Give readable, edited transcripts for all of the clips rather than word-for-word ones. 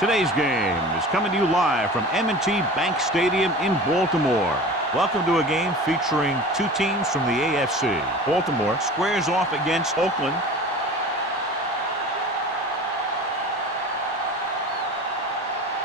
Today's game is coming to you live from M&T Bank Stadium in Baltimore. Welcome to a game featuring two teams from the AFC. Baltimore squares off against Oakland.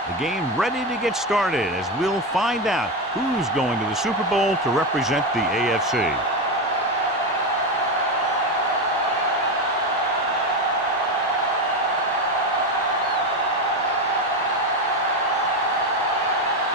The game ready to get started as we'll find out who's going to the Super Bowl to represent the AFC.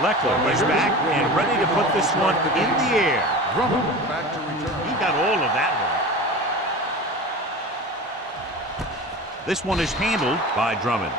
Leckler is back and ready to put this one in the air. Drummond back to return. He got all of that one. This one is handled by Drummond.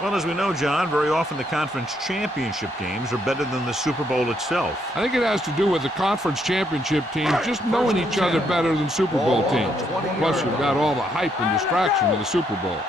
Well, as we know, John, very often the conference championship games are better than the Super Bowl itself. I think it has to do with the conference championship teams just knowing each other better than Super Bowl teams. Plus, you've got all the hype and distraction of the Super Bowl.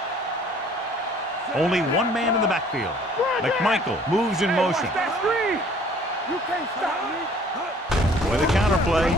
Only one man in the backfield. McMichael moves in motion. You can't stop me. With a counterplay.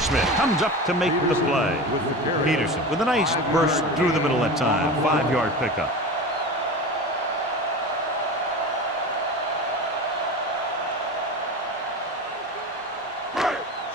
Smith comes up to make the play. Peterson with a nice burst through the middle that time. 5-yard pickup.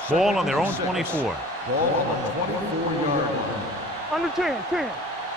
Ball on their own 24. Ball on the 24-yard line. Under 10.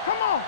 Come on.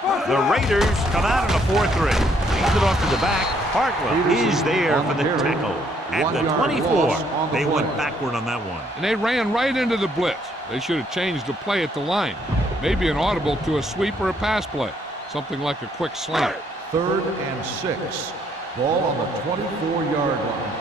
The Raiders come out in a 4-3. Hands it off to the back. Hartwell is there for the tackle. At the 24, they went backward on that one. And they ran right into the blitz. They should have changed the play at the line. Maybe an audible to a sweep or a pass play. Something like a quick slant. 3rd and 6. Ball on the 24-yard line.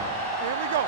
Here we go.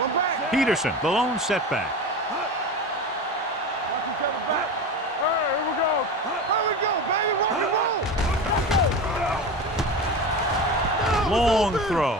One back. Peterson, the lone setback. Watch each other back. All right, here we go. Here we go, baby. Rock and roll. Long throw.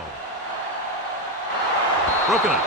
Broken up.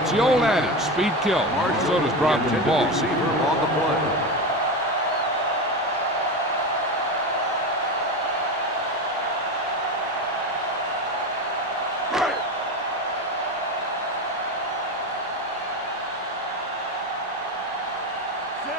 It's the old adage, speed kills. So does dropping the ball. Receiver on the play.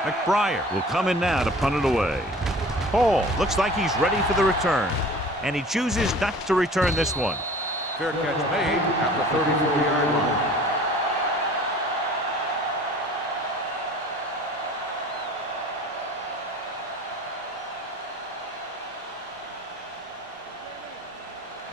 McBriar will come in now to punt it away. Hall looks like he's ready for the return, and he chooses not to return this one. Fair catch made at the 34-yard line.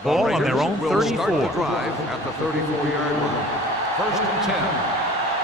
Ball on their own 34. Start the drive at the 34-yard line. 1st and 10.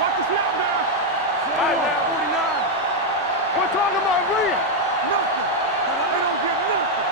Watch the snap now. All right, now, 49. We're talking about real. Nothing. They don't get nothing.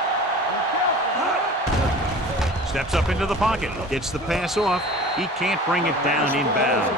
Steps up into the pocket, gets the pass off. He can't bring it down inbounds.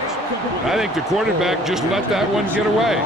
I think the quarterback just let that one get away.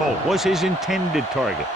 Oh, was his intended target.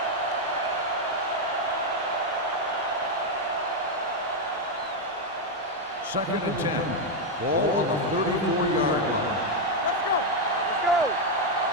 Second and 10. Ball on the 34-yard line. Let's go.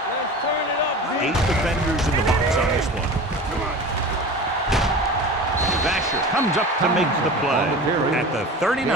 Let's turn it up. 8 defenders in the box on this one. Vasher comes up to make the play at the 39.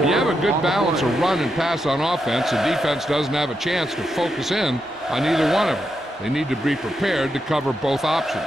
When you have a good balance of run and pass on offense, the defense doesn't have a chance to focus in on either one of them. They need to be prepared to cover both options.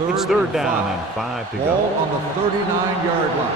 It's 3rd down and 5 to Ball go. on the 39-yard line.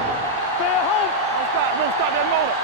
Stay at home. Don't stop that motor.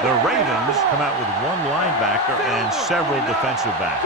The Ravens come out with one linebacker and several defensive backs.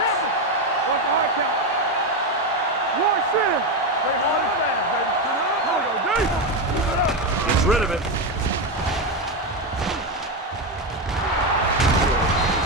Watch the hard count. One center. Stay hard and fast, baby. Gets rid of it.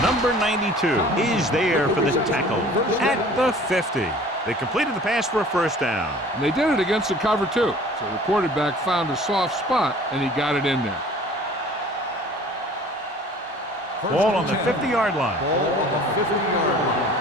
Number 92 is there for the tackle at the 50. They completed the pass for a 1st down. And they did it against the cover, too. So the quarterback found a soft spot, and he got it in there. Ball on the 50-yard line. Ball on the 50-yard line.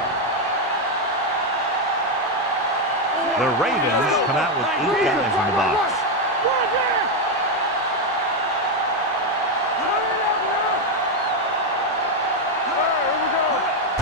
The Ravens come out with 8 guys in the box.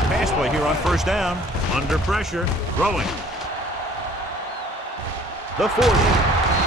Pass play here on 1st down. Under pressure. Throwing. The 40.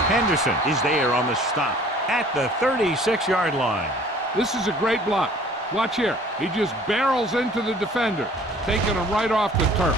Henderson is there on the stop at the 36-yard line. This is a great block. Watch here. He just barrels into the defender. taking him right off the turf.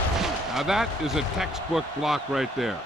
Now that is a textbook block right there.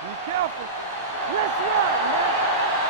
Be careful. Let's run, man.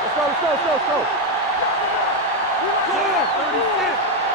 Let's go, let's go, let's go, let's go. 36.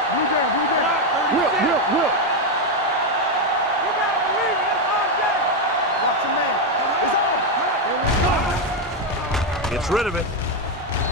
Blue down, blue down. Whip, whip, whip. You gotta believe it. It's all day. Watch your man. It's on. Here we go. Gets rid of it.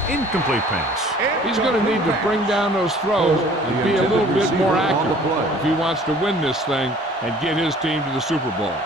Incomplete pass. He's going to need to bring down those throws and be a little bit more accurate if he wants to win this thing and get his team to the Super Bowl.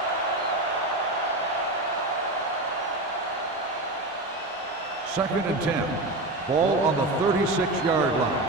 Second and 10. Ball on the 36-yard line.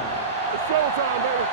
It's showtime, baby.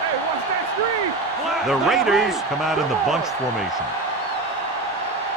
Hey, watch that screen. The Raiders come out in the bunch formation.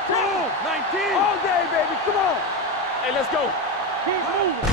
19. All day, baby. Come on. Hey, let's go. Keep moving.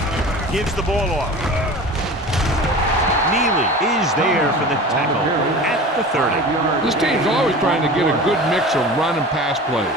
Gives the ball off. Neely is there for the tackle at the 30. This team's always trying to get a good mix of run and pass plays.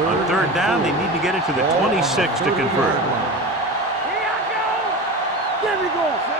On third down, they need to get it to the 26 to convert.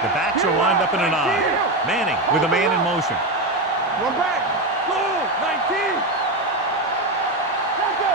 The backs are lined up in an eye. Manning with a man in motion. One back. Go. 19. Let's go.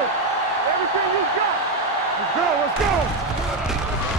Everything you got. Let's go. Let's go.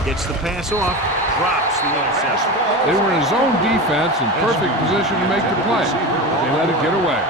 Gets the pass off. Drops the interception. They were in zone defense in perfect position to make the play. They let it get away.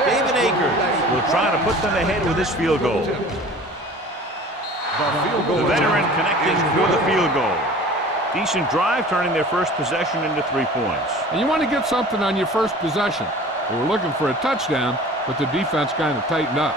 David Akers will try to put them ahead with this field goal. The veteran connecting for the field goal. Decent drive, turning their first possession into 3 points. And you want to get something on your first possession. They were looking for a touchdown, but the defense kind of tightened up.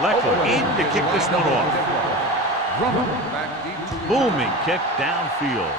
Leckler in to kick this one off. Booming kick downfield.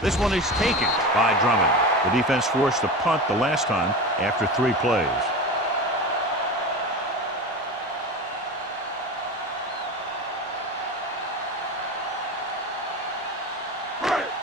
This one is taken by Drummond. The defense forced a punt the last time after 3 plays.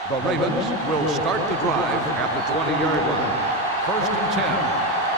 The Ravens will start the drive at the 20-yard line. First and 10.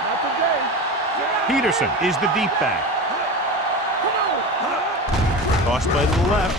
Not today. Peterson is the deep back. Toss play to the left.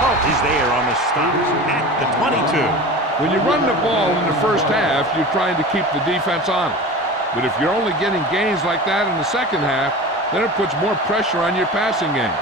Oh, he's there on the stop at the 22. When you run the ball in the first half, you're trying to keep the defense on it. But if you're only getting gains like that in the second half, then it puts more pressure on your passing game.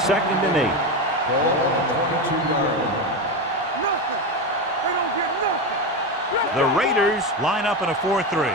Second and 8. Ball on the 22-yard line. Nothing. They don't get nothing. The Raiders line up in a 4-3.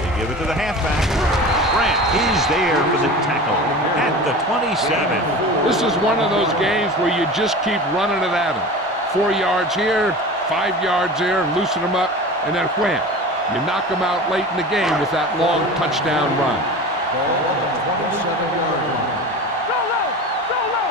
They give it to the halfback. Grant is there for the tackle at the 27. This is one of those games where you just keep running it at them. 4 yards here, 5 yards there, and loosen them up, and then wham. You knock them out late in the game with that long touchdown run. Ball on the 27-yard line. So low. So low.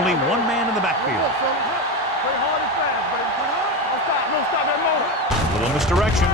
Only one man in the backfield. Play hard and fast, baby. Don't stop. Don't stop that motor. Little misdirection.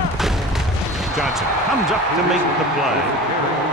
Johnson comes up to make the play.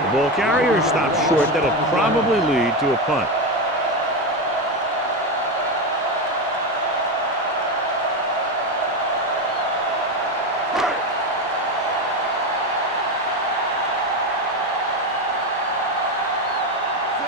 The ball carrier stops short. That'll probably lead to a punt.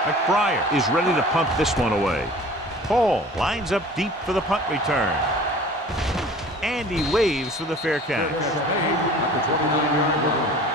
McBriar is ready to punt this one away. Paul lines up deep for the punt return. And he waves for the fair catch. Made at the 29-yard line.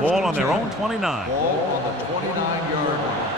Ball on their own 29. Ball on the 29-yard line.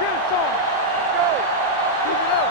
Get it, son. Let's go. Keep it up.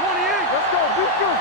28. Let's go. Beat you.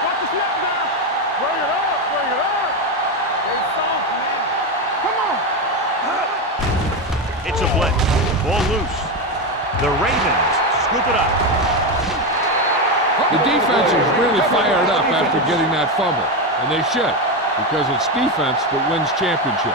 Watch the snap now. Bring it up. Bring it up. Stay soft, man. Come on. The Ravens scoop it up. The defense is really fired up after getting that fumble, and they should, because it's defense that wins championship.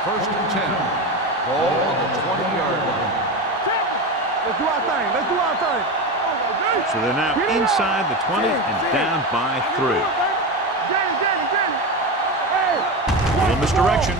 First and 10. Ball on the 20-yard line. Let's do our thing. Let's do our thing. So they're now inside the 20 and down by 3. A little misdirection.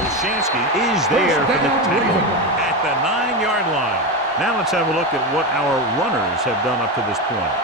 Olshansky is there for the tackle at the 9-yard line. Now let's have a look at what our runners have done up to this point.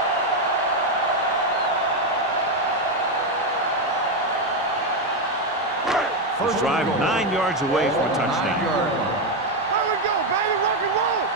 First drive 9 yards away from a touchdown. Let's go, baby. Rock and roll.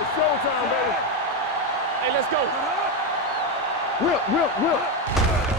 It's showtime, baby. Hey, let's go. Whip.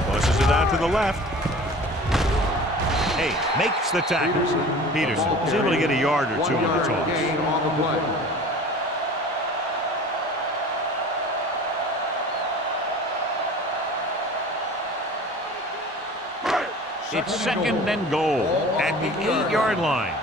Pushes it out to the left. Hey, makes the tackle. Peterson is able to get a yard or two on the toss. Gain on the play. It's second and goal at the 8-yard line.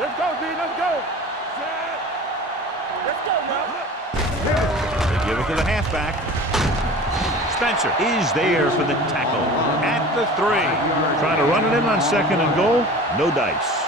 Let's go, D. Let's go. Let's go, man. They give it to the halfback. Spencer is there for the tackle at the 3. Trying to run it in on second and goal. No dice.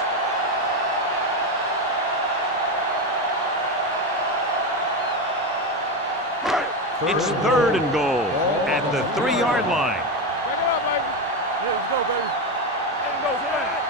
It's third and goal at the 3-yard line. Back it up, baby. Yeah, let's go, baby. There you go, sit down.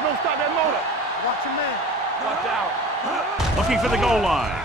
Don't stop that motor. Watch your man. Watch out. Looking for the goal line.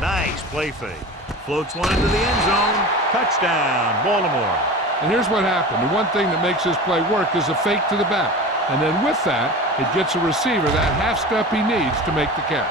Nice play fake. Floats one into the end zone. Touchdown, Baltimore. And here's what happened. The one thing that makes this play work is a fake to the back. And then with that, it gets a receiver that half step he needs to make the catch.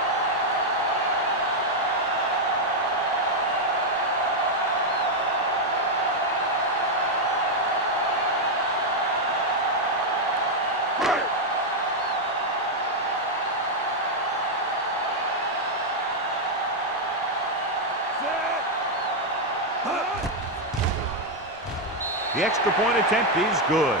The extra point attempt is good.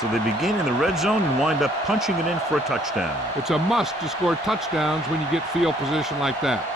So they begin in the red zone and wind up punching it in for a touchdown. It's a must to score touchdowns when you get field position like that.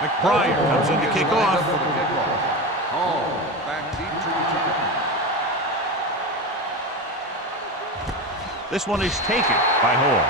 McBride comes in to kick off. Hall back deep to return. This one is taken by Hall.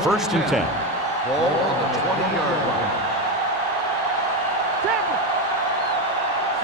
First and 10. Ball on the 20-yard line.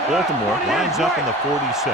Baltimore lines up in the 46.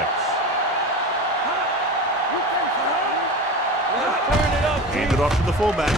Handed off to the fullback.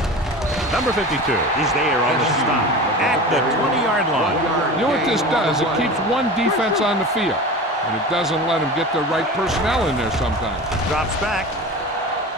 Number 52 is there on the stop at the 20-yard line. You know what this does? It keeps one defense on the field, and it doesn't let them get the right personnel in there sometimes. Drops back.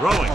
Throwing.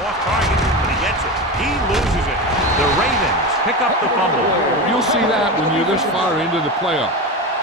Off target, but he gets it. He loses it. The Ravens pick up the fumble. You'll see that when you're this far into the playoff.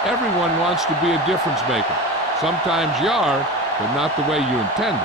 Everyone wants to be a difference maker. Sometimes you are, but not the way you intended.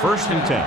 First and 10.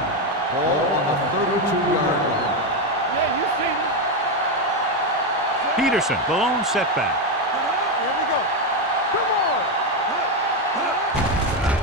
Ball on the 32-yard line. Yeah, you see me. Peterson, the lone setback. Here we go. Come on.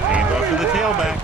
Hand off to the tailback.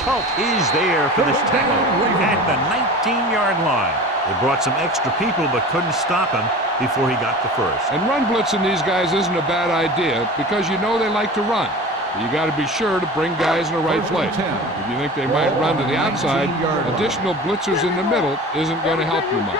Pope is there for this tackle at the 19-yard line. They brought some extra people but couldn't stop him before he got the first. And run blitzing these guys isn't a bad idea because you know they like to run. But you got to be sure to bring guys in the right place. If you think they might run to the outside, additional blitzers in the middle isn't going to help you much.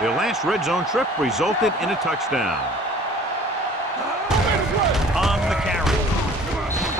Their last red zone trip resulted in a touchdown.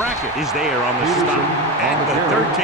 Brackett is there on the stop at the 13.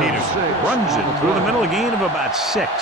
Peterson runs it through the middle, a gain of about 6.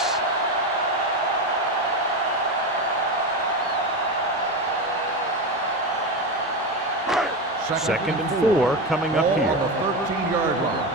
Second and 4 coming up here. On the 13-yard line.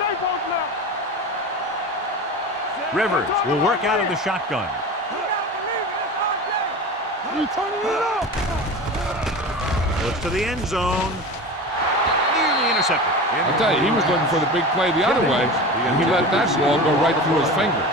Stay close now. Rivers will work out of the shotgun. You turning it up. Goes to the end zone. Nearly intercepted. I'll tell you, he was looking for the big play the other way, and he let that ball go right through his fingers.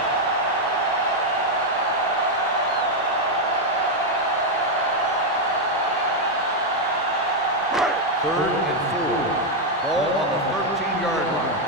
Third and 4. Ball on the 13-yard line.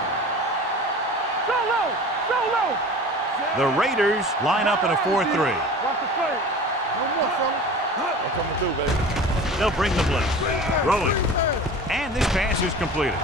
So low. So low. The Raiders line up in a 4-3. Watch the play. No more, fella. I'm coming through, baby. They'll bring the blitz. Rolling. And this pass is completed.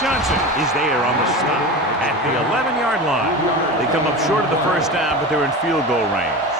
Johnson is there on the stop at the 11-yard line. They come up short of the first down, but they're in field goal range.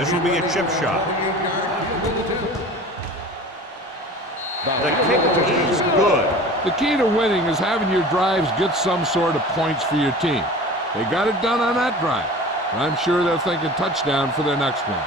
This will be a chip shot. The kick is good. The key to winning is having your drives get some sort of points for your team. They got it done on that drive. I'm sure they're thinking touchdown for their next one.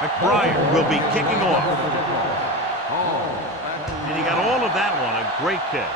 McBride will be kicking off. And he got all of that one, a great kick.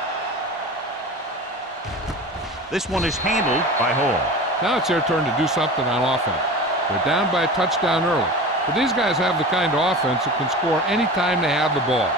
This one is handled by Hall. Now it's their turn to do something on offense. They're down by a touchdown early, but these guys have the kind of offense that can score anytime they have the ball.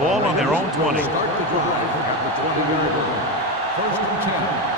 Ball on their own 20. Start the drive at the 20-yard line. First and 10.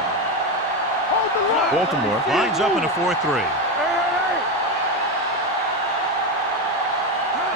Baltimore lines up in a 4-3. Hey.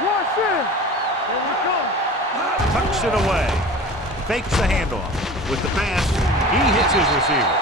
Watch in. Here we come. Tucks it away. Fakes the handoff. With the pass, he hits his receiver.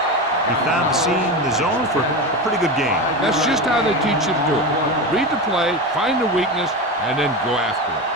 He found the seam in the zone for a pretty good game. That's just how they teach you to do it. Read the play, find the weakness, and then go after it.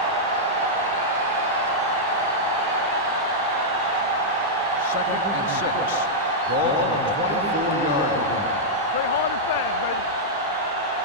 Second and 6. Ball on the 24-yard line. Play hard and fast, baby.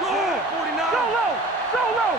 Go. 49. So low. So low.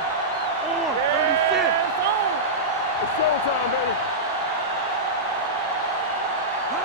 36. It's showtime, baby.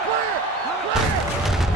Clear.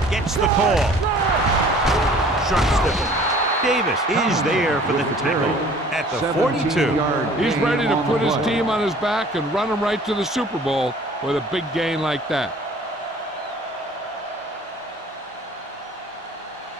Gets the call. Sharp stipple. Davis is there for the tackle at the 42. He's ready to put his team on his back and run them right to the Super Bowl with a big gain like that.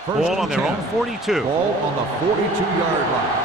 Ball on their own 42. Ball on the 42-yard line.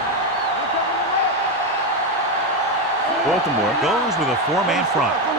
Baltimore goes with a 4-man front. 36.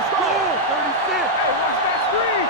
Hey, watch that screen.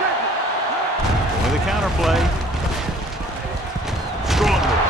Check it. With a counter play. Strong move.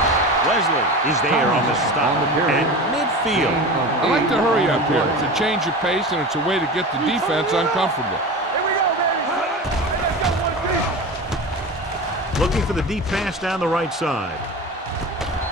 Wesley is there on the stop at midfield. I like to hurry up here. It's a change of pace, and it's a way to get the defense uncomfortable. Here we go, baby. Hey, let's go, one deep. Looking for the deep pass down the right side.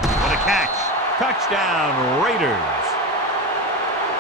What a catch. Touchdown, Raiders.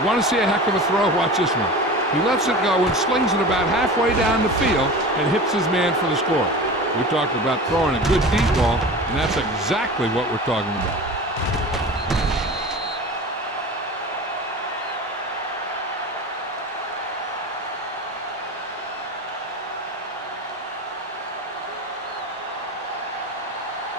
You want to see a heck of a throw? Watch this one. He lets it go and slings it about halfway down the field and hits his man for the score. We talked about throwing a good deep ball, and that's exactly what we're talking about.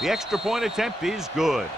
The extra point attempt is good.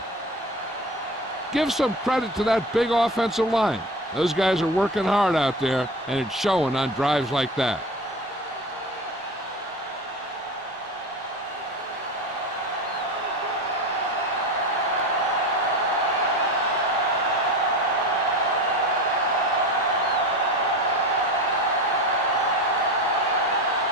Give some credit to that big offensive line. Those guys are working hard out there, and it's showing on drives like that.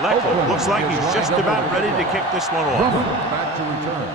Leckler looks like he's just about ready to kick this one off. Back to return.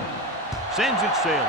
Sends it sailing.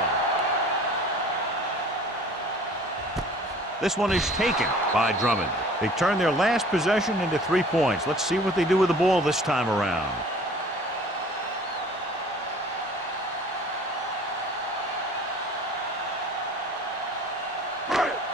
This one is taken by Drummond. They turn their last possession into 3 points. Let's see what they do with the ball this time around.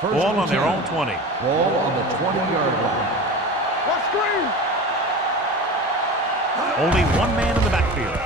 Ball on their own 20. Ball on the 20-yard line. What screen? Only one man in the backfield.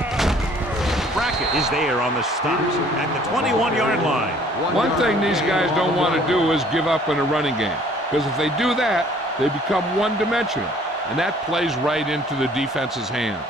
Brackett is there on the stop at the 21-yard line. One thing these guys don't want to do is give up in a running game. Because if they do that, they become one-dimensional. And that plays right into the defense's hands.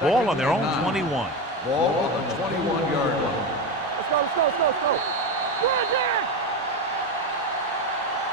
Ball on their own 21. Ball on the 21-yard line. Let's go, let's go, let's go, let's go.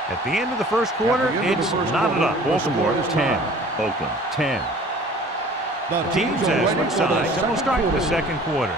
At the end of the first quarter, it's knotted up. Baltimore 10, Oakland 10. The teams as switch sides, and we'll start the second quarter.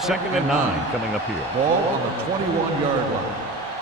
Second and 9 coming up here. Ball on the 21-yard line.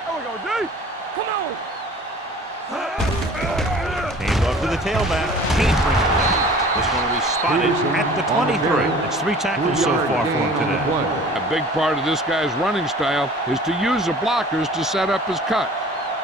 There we go, D. Come on. Hand off to the tailback. Can't bring it down. This one will be spotted at the 23. It's 3 tackles so far for him today. A big part of this guy's running style is to use the blockers to set up his cut.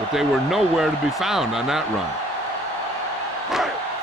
But they were nowhere to be found on that run.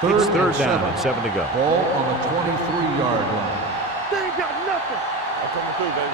It's third down and 7 to go. Ball on the 23-yard line. They ain't got nothing. I'm coming through, baby.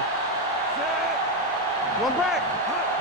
One back.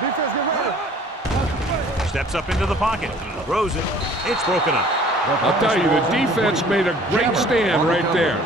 Defense, get ready. Steps up into the pocket. Throws it. It's broken up. I'll tell you, the defense made a great stand right there.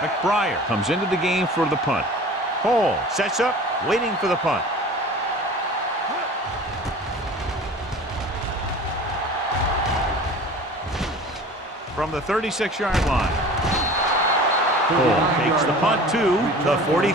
McBriar comes into the game for the punt. Hall sets up, waiting for the punt. From the 36-yard line. Hall takes the punt to the 43.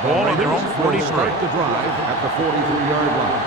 Ball on their own 43. Start the drive at the 43-yard line.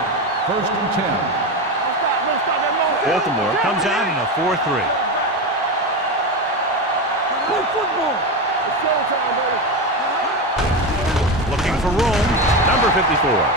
First and 10. Baltimore comes out in a 4-3. Play football. It's showtime, baby. Looking for room. Number 54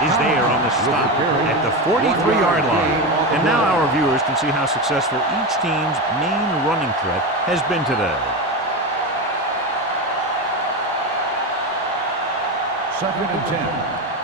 is there on the stop at the 43-yard line. And now our viewers can see how successful each team's main running threat has been today. Second and 10.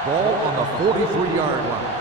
Ball on the 43-yard line.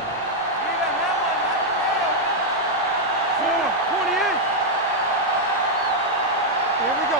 28. Here we go.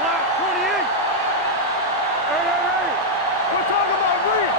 Block 28. Hey. We're talking about green.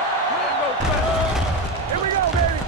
Here we go, baby.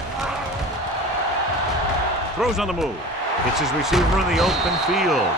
Throws on the move. Hits his receiver in the open field.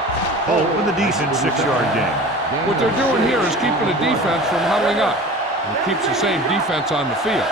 Holt with a decent 6-yard gain. What they're doing here is keeping the defense from huddling up. And it keeps the same defense on the field.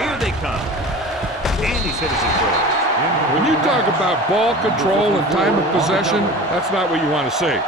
Here they come. And he's hit his throws. When you talk about ball control and time of possession, that's not what you want to see.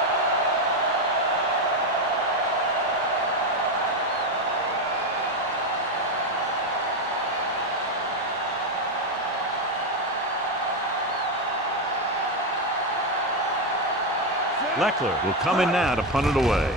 Leckler will come in now to punt it away.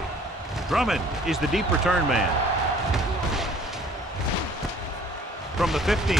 Drummond is the deep return man. From the 15.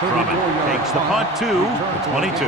Drummond takes the punt to the 22.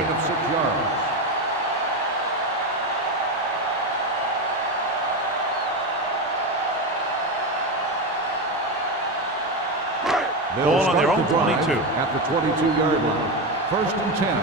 Ball on their own 22. At the 22-yard line. First and 10.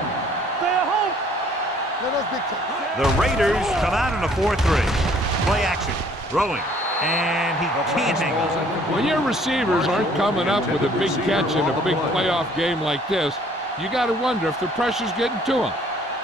Stay at home. Let us big time. The Raiders come out in a 4-3. Play action. Throwing. And he can't hang on. When your receivers aren't coming up with a big catch in a big playoff game like this, you got to wonder if the pressure's getting to them.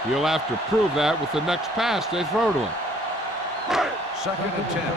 You'll have to prove that with the next pass they throw to him. Second and 10.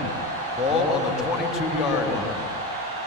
Ball on the 22-yard line.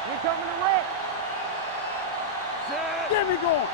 We coming to wreck. Get me going.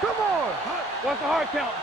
Come on. What's the hard count?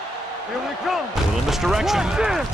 Here we come. A little misdirection. Watch this.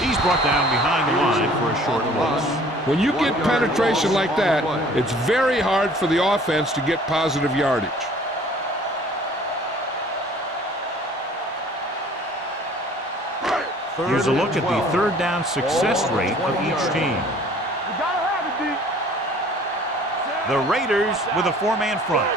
He's brought down behind the line for a short loss. When you get penetration like that, it's very hard for the offense to get positive yardage. Here's a look at the third down success rate of each team. You gotta have it, D. The Raiders with a four-man front.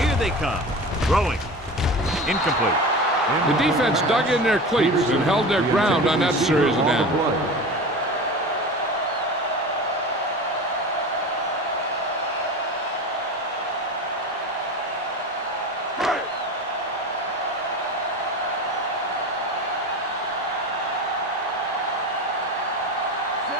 Here they come. Throwing. Incomplete. The defense dug in their cleats and held their ground on that series of downs.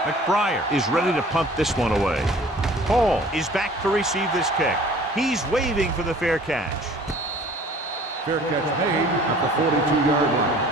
McBriar is ready to punt this one away. Hall is back to receive this kick. He's waving for the fair catch. Fair catch made at the 42-yard line.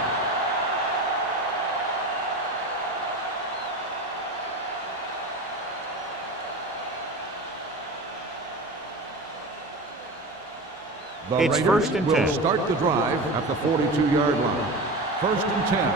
The It's Raiders first and 10. will start the drive at the 42-yard line. First and 10.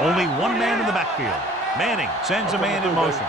Only one man in the backfield. Manning sends a man in motion.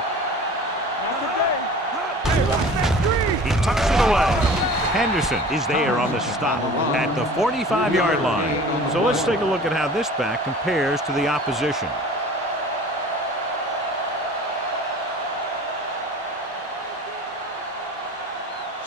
He tucks it away. Henderson is there on the stop at the 45-yard line. So let's take a look at how this back compares to the opposition.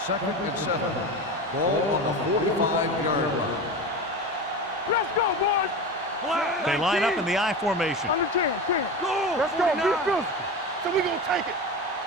Second and 7. Ball on the 45-yard line. Let's go, boys. They line up in the I formation. Under 10. Go. Let's go. Be physical. So we're going to take it.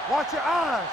Watch your eyes.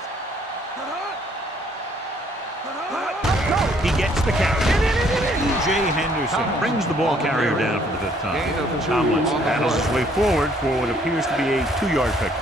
He gets the catch. E.J. Henderson brings the ball carrier down for the fifth time. Tomlinson battles his way forward for what appears to be a 2-yard pick.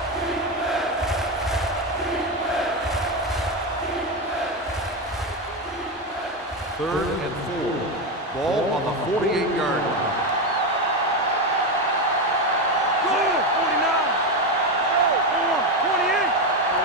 Third and 4. Ball on the 48-yard line. Go. 49. 28.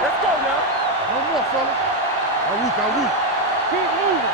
Let's go now. No more, fella. I'm weak. Keep moving.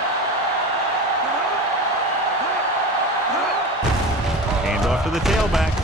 Hand off to the tailback.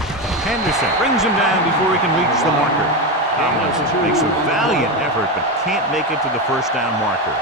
Henderson brings him down before he can reach the marker. Tomlinson makes a valiant effort but can't make it to the first down marker.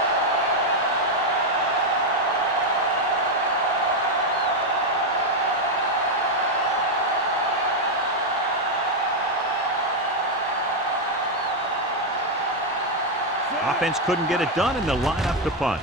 Offense couldn't get it done, and they'll line up to punt.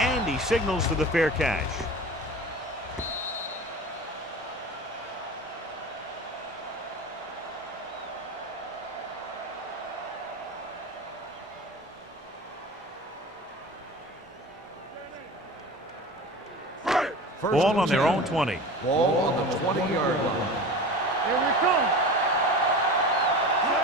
And he signals for the fair catch. Ball on their own 20. Ball on the 20-yard line. Here we come.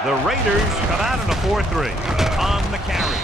The Raiders come out in a 4-3 on the carry.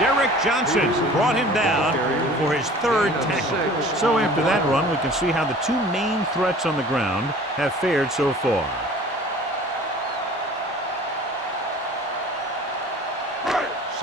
Derek Johnson brought him down for his third tackle. So after that run, we can see how the two main threats on the ground have fared so far.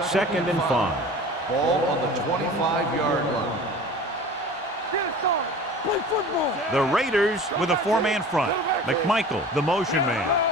Second and 5. Ball on the 25-yard line. Get it started. Play football. The Raiders with a four-man front. McMichael, the motion man.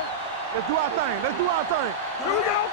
Let's do our thing. Here we go.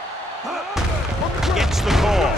Gets the call.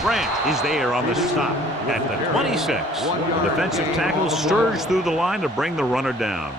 Grant is there on the stop at the 26. The defensive tackle surged through the line to bring the runner down.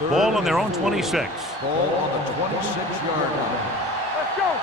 Ball on their own 26. Ball on the 26-yard line. Let's go.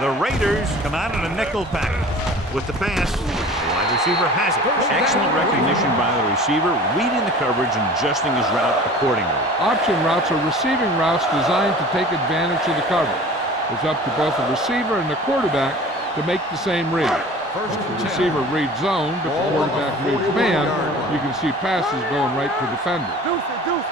The Raiders come out in a nickel package. With the pass, the wide receiver has it. Excellent recognition by the receiver, reading the coverage and adjusting his route accordingly. Option routes are receiving routes designed to take advantage of the coverage. It's up to both the receiver and the quarterback to make the same read. First The and 10. receiver reads zone, but the quarterback reads man. You can see passes going right to defender. Deuce it.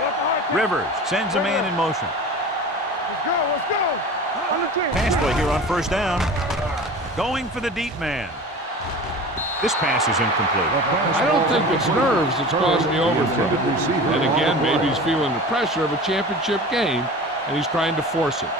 What's the hard count? Rivers sends a man in motion. Let's go. Under 10. Pass play here on first down. Going for the deep man. This pass is incomplete. I don't think it's nerves that's causing the overthrow. And again, maybe he's feeling the pressure of a championship game, and he's trying to force it.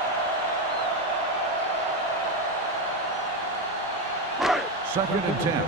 Second and 10.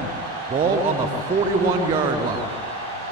Ball on the 41-yard line.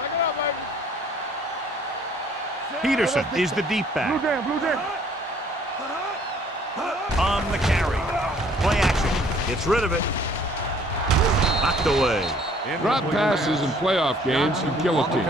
Take it up, baby. Peterson is the deep Blue back. jam, blue jam. On the carry. Play action. Gets rid of it. Knocked away. Drop passes in playoff games can kill a team.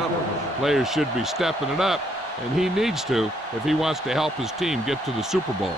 Players should be stepping it up, and he needs to if he wants to help his team get to the Super Bowl.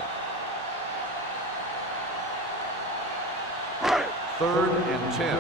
Third and 10.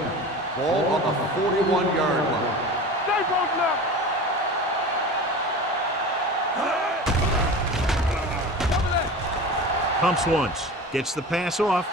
Ball on the 41-yard line. Stay posted up. Pumps once. Gets the pass off.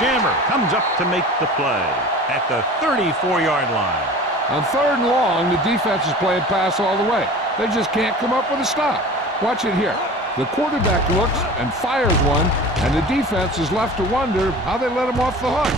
Jammer comes up to make the play at the 34-yard line. On 3rd and long, the defense is playing pass all the way. They just can't come up with a stop. Watch it here. The quarterback looks and fires one, and the defense is left to wonder how they let him off the hook.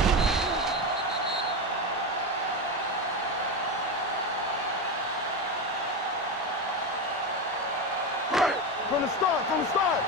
From the start, from the start.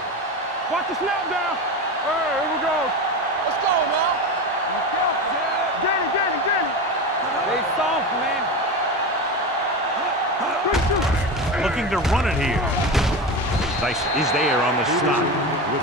Watch the snap down. Hey, here we go. Let's go, now. Get it, get it, get it. Stay soft, man. Looking to run it here. Dice is there on the stop.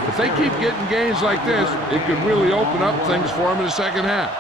If they keep getting gains like this, it could really open up things for them in the second half.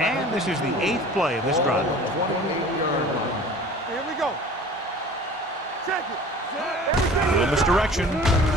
And this is the 8th play of this drive. Here we go. Check it. Little misdirection.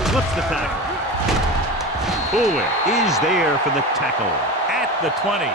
Flips the tackle. Bullware is there for the tackle at the 20.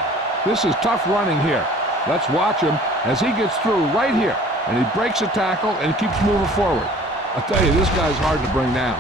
This is tough running here. Let's watch him as he gets through right here, and he breaks a tackle and keeps moving forward. I'll tell you, this guy's hard to bring down.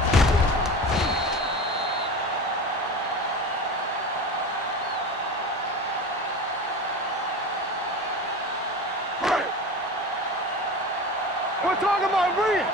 We're talking about Reed.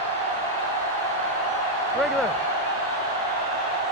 Regular.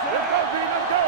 Let's go, Reed, let's go.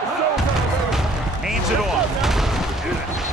It's showtime, baby. Hands it off.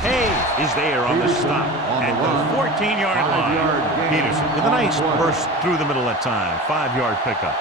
Hayes is there on the stop at the 14-yard line. Peterson with a nice burst through the middle that time. 5-yard pickup.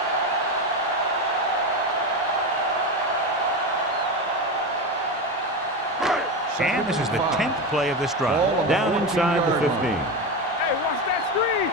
And this is the 10th play of this drive. Down inside the 15. Hey, watch that screen.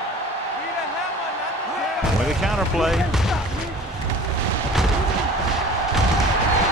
With a counter play.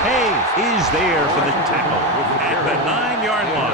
Hayes is there for the tackle at the 9-yard line.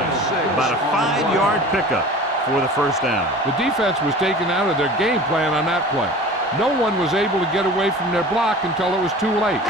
About a 5-yard pickup for the first down. The defense was taken out of their game plan on that play. No one was able to get away from their block until it was too late.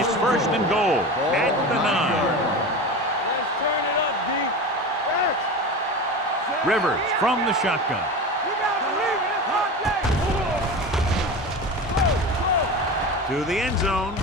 It's first and goal at the 9. Let's turn it up, D. Rivers from the shotgun. You gotta believe it. It's hard day. To the end zone.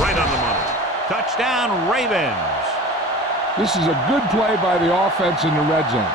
Right on the money. Touchdown, Ravens. This is a good play by the offense in the red zone.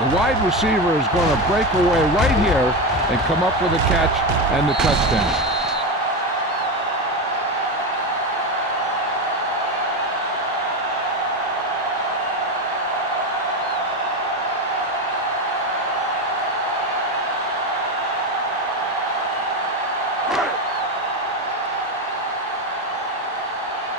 The wide receiver is going to break away right here and come up with a catch and the touchdown.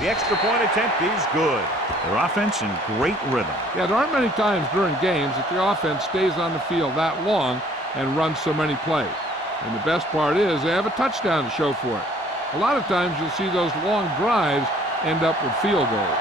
The extra point attempt is good. Their offense in great rhythm. Yeah, there aren't many times during games that the offense stays on the field that long and runs so many plays. And the best part is they have a touchdown to show for it. A lot of times you'll see those long drives end up with field goals.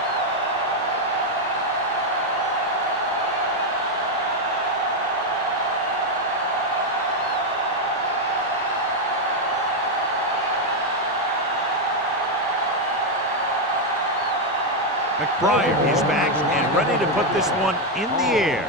McBride is back and ready to put this one in the air.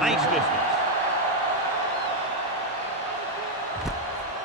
Nice distance.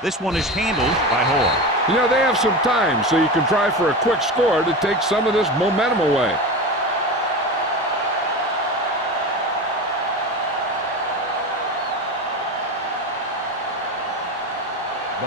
This one is handled by Hall. You know, they have some time, so you can try for a quick score to take some of this momentum away.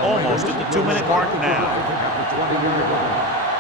Almost at the 2-minute mark now. At the 20-yard line.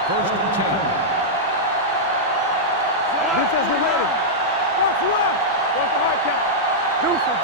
First and 10. Defense, we ready. What's left? What's the high count? Deuce it.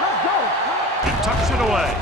Let's go. He tucks it away.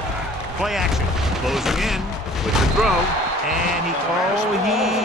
Play action. Closing in with the throw. And he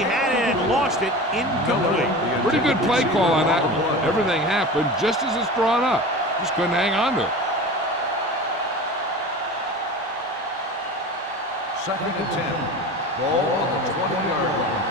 had it and lost it. Incomplete. Pretty good play call on that one. Everything happened just as it's drawn up. Just couldn't hang on to it. Second and 10. Ball on the 20-yard line.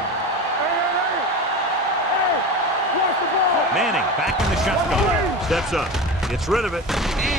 Hey, watch the ball. Manning back in the shotgun. Steps up. Gets rid of it.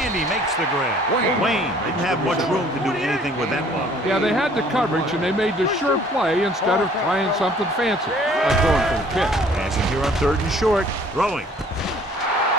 And he makes the grab. Wayne didn't have much room to do anything with that one. Yeah, they had the coverage, and they made the sure play instead of trying something fancy, like going for the pick. Passing here on 3rd and short. Throwing.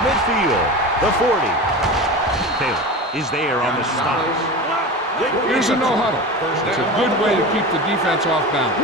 Midfield. The 40. Taylor is there on the stop. Here's a no huddle. It's a good way to keep the defense off balance.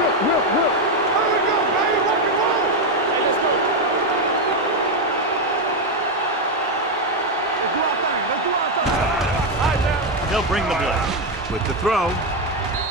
They'll bring the blitz. With the throw,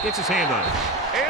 gets his hand on it.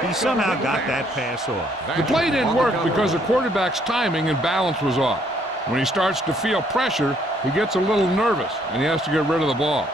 He somehow got that pass off. The play didn't work because the quarterback's timing and balance was off. When he starts to feel pressure, he gets a little nervous, and he has to get rid of the ball.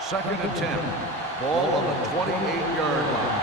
Second and 10. Ball on the 28-yard line.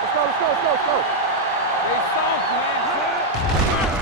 Let's go. They soft, man.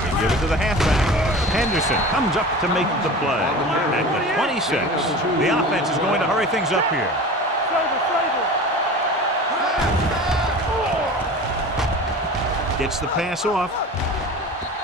They give it to the halfback. Henderson comes up to make the play. At the 26, the offense is going to hurry things up here. Gets the pass off.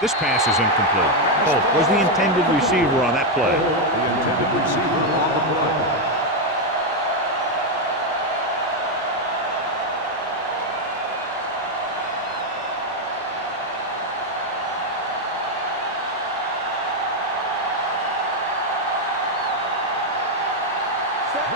This pass is incomplete. Holt was the intended receiver on that play. The intended receiver on the play.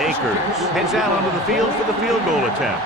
Akers heads out onto the field for the field goal attempt.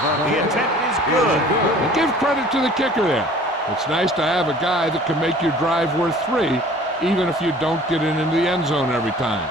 The attempt is good. And give credit to the kicker there. It's nice to have a guy that can make your drive worth 3, even if you don't get it into the end zone every time.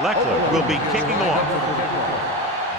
Leckler will be kicking off.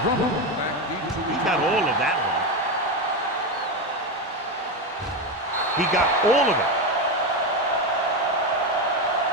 He got all of that one. He got all of it.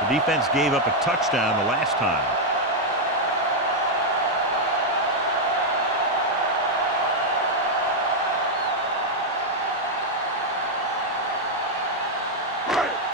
The defense gave up a touchdown the last time.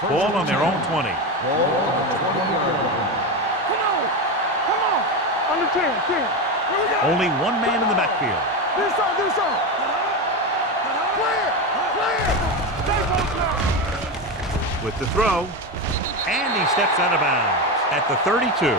Ball on their own 20. Ball on the 20-yard line. Come on. On the 10. Only one man in the backfield. Do something. Clear. With the throw, and he steps out of bounds at the 32.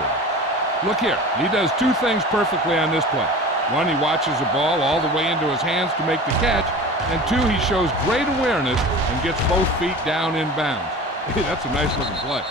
Look here, he does 2 things perfectly on this play. 1, he watches the ball all the way into his hands to make the catch, and 2, he shows great awareness and gets both feet down in bounds. That's a nice looking play.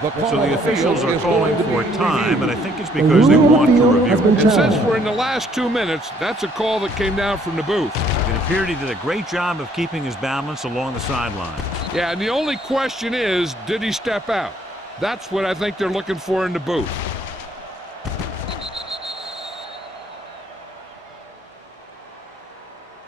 So the officials are calling for time, and I think it's because they want to review it. And since we're in the last 2 minutes, that's a call that came down from the booth. It appeared he did a great job of keeping his balance along the sidelines. Yeah, and the only question is, did he step out? That's what I think they're looking for in the booth.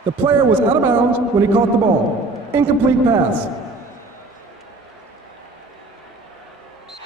The player was out of bounds when he caught the ball. Incomplete pass.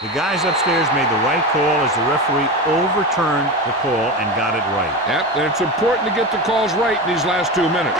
The guys upstairs made the right call as the referee overturned the call and got it right. Yep, and it's important to get the calls right in these last 2 minutes.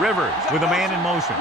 Rivers with a man in motion.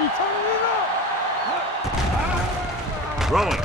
Throwing.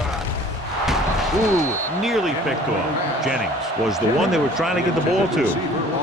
Ooh, nearly picked off. Jennings was the one they were trying to get the ball to.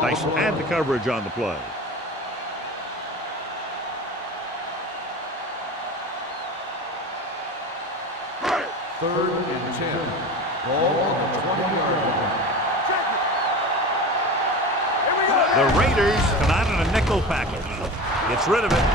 Tyson had the coverage on the play. Third and 10. Ball on the 20-yard line. Raiders come out in a nickel package. Gets rid of it.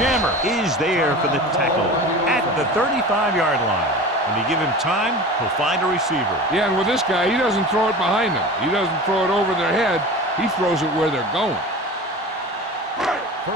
Jammer is there for the tackle at the 35-yard line. When you give him time, he'll find a receiver. Yeah, and with this guy, he doesn't throw it behind them. He doesn't throw it over their head. He throws it where they're going.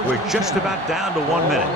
We're just about down to 1 minute.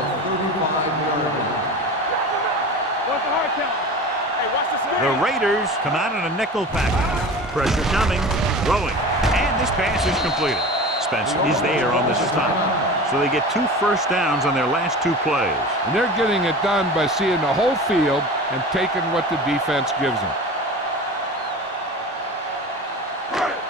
The Raiders come out in a nickel package. Pressure coming, throwing, and this pass is completed. Spencer is there on the stop. So they get 2 first downs on their last 2 plays. And they're getting it done by seeing the whole field and taking what the defense gives them.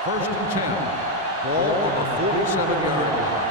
First and 10. Ball on the 47-yard line.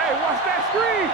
Hey, watch that screen.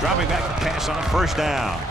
Dropping back to pass on first down.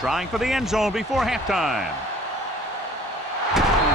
Trying for the end zone before halftime.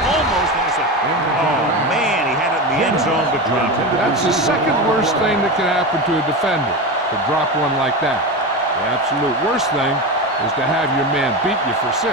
Almost intercepted. Oh, man, he had it in the end zone but dropped it. That's the second worst thing that can happen to a defender, to drop one like that. The absolute worst thing is to have your man beat you for 6.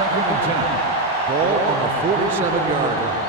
Second and 10. Ball on the 47-yard line.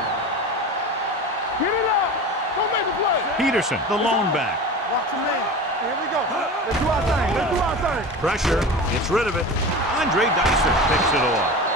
Get it up. Don't make a play. Peterson, the lone back. Watch your man. Here we go. Let's do our thing. Let's do our thing. Pressure, gets rid of it. Andre Dyson picks it off.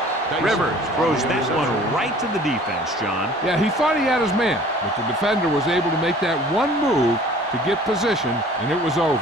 Rivers throws that one right to the defense, John. Yeah, he thought he had his man, but the defender was able to make that one move to get position, and it was over.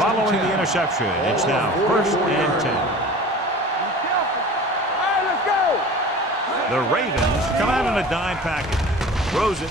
Following the interception, it's now first and 10. Be careful. All right, let's go. The Ravens come out in a dime package. Throws it.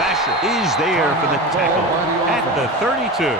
Basher is there for the tackle at the 32.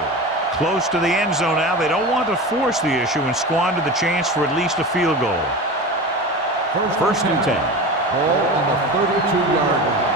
Close to the end zone now. They don't want to force the issue and squander the chance for at least a field goal. First and 10. Ball on the 32-yard line.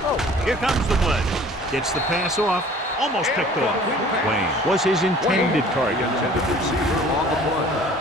Go. Here comes the blitz. Gets the pass off. Almost picked off. Wayne was his intended target. Receiver on the play.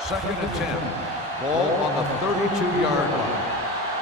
Second and 10. Ball on the 32-yard line.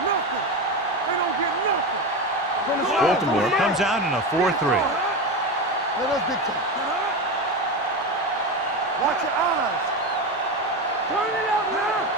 Nothing. They don't get nothing. Baltimore comes out in a 4-3. Let us big time. Watch your eyes. Turn it up now.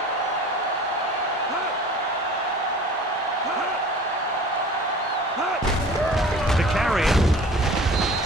To carry it.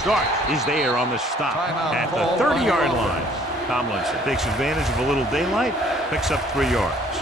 Stark is there on the stop at the 30-yard line. Tomlinson takes advantage of a little daylight, picks up 3 yards.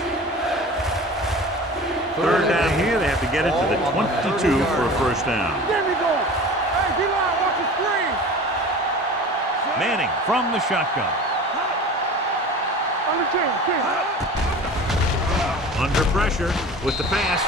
Third down here, they have to get it to the 22 for a first down. There we go. Hey, D-line, watch the screen. Manning from the shotgun. On the team. Under pressure with the pass.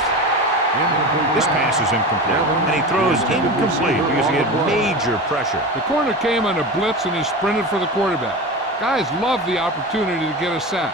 This pass is incomplete, and he throws incomplete because he had major pressure. The corner came on a blitz, and he sprinted for the quarterback. Guys love the opportunity to get a sack,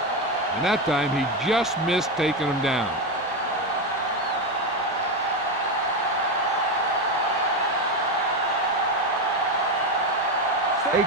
and that time he just missed taking him down.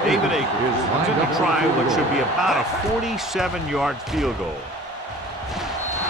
David Akers is in to try what should be about a 47-yard field goal.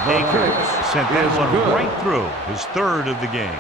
Akers sent that one right through, his 3rd of the game.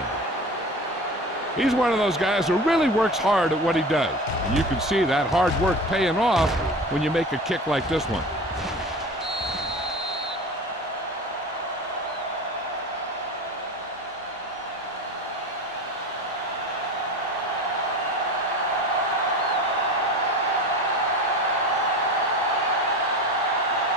He's one of those guys who really works hard at what he does. And you can see that hard work paying off when you make a kick like this one.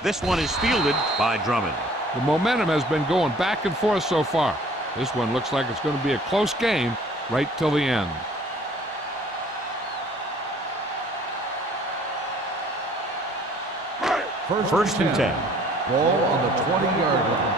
This one is fielded by Drummond. The momentum has been going back and forth so far. This one looks like it's going to be a close game right till the end. First and 10. Ball on the 20-yard line.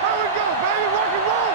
Here we go, baby. Rock and roll.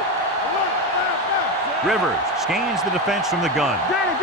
Rivers scans the defense from the gun. Danny.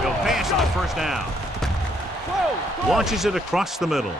He'll pass on the first down. Launches it across the middle.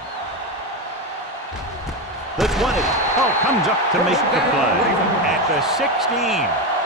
The 20. Oh, comes up to make the play at the 16.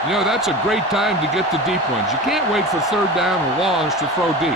You know, that's a great time to get the deep ones. You can't wait for third down or longs to throw deep.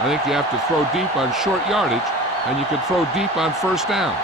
I think you have to throw deep on short yardage, and you can throw deep on first down.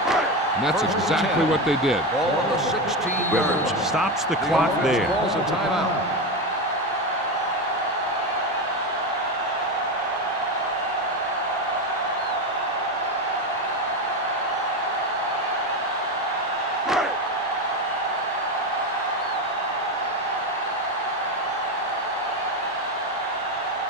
And that's exactly what they did. Ball on the 16-yard line. Stops the clock there. Calls a timeout.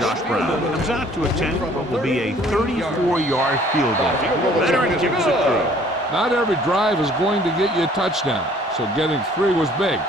Josh Brown comes out to attempt what will be a 34-yard field goal. Veteran kicks it through. Not every drive is going to get you a touchdown, so getting 3 was big.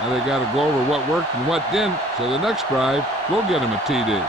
Now they got to go over what worked and what didn't, so the next drive will get him a TD.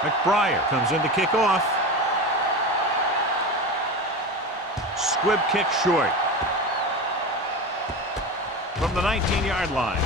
McBriar comes in to kick off. Squib kick short. From the 19-yard line.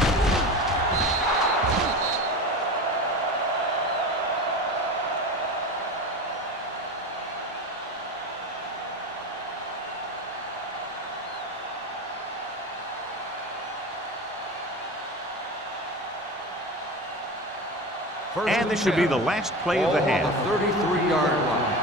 And this should be the last play of the half. On the 33-yard line.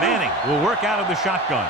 Manning will work out of the shotgun.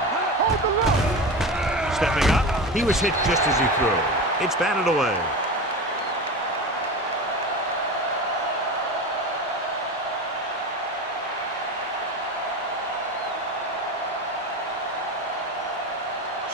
Stepping up, he was hit just as he threw. It's batted away.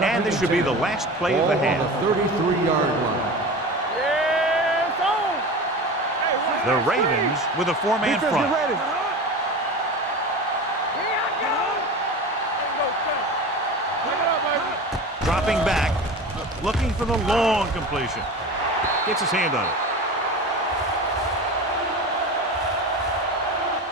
And this should be the last play of the half. On the 33-yard line. The Ravens with a 4-man front. Dropping back, looking for the long completion. Gets his hand on it.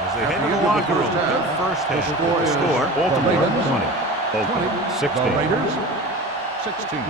As they head to the locker room, good first half. The score, Baltimore 20. Oakland 16. The Raiders 16.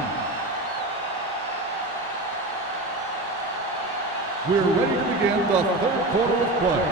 We're ready to begin the third quarter of play.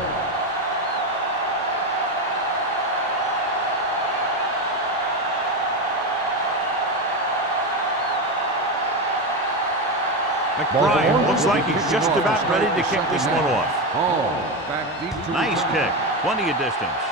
McBriar looks like he's just about ready to kick this one off. Back deep to Nice kick, plenty of distance.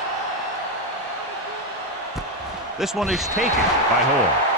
This one is taken by Hall.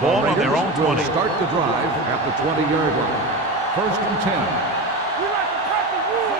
Ball on their own 20. Start the drive at the 20-yard line. First and 10.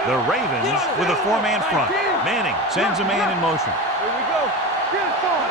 The Ravens with a 4-man front. Manning sends a man in motion. Here we go. Get it on.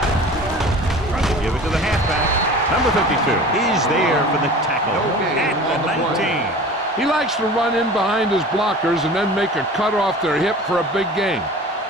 Give it to the halfback. Number 52 is there for the tackle at the 19. He likes to run in behind his blockers and then make a cut off their hip for a big gain.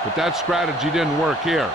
But that strategy didn't work here.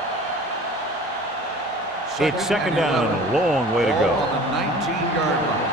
It's second down and a long way to go. On the 19-yard line.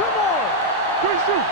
Come on. Good shoot.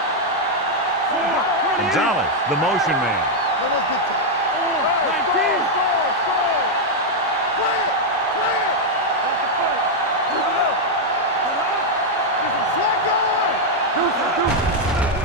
Gonzalez, the motion man. 19.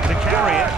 To carry it.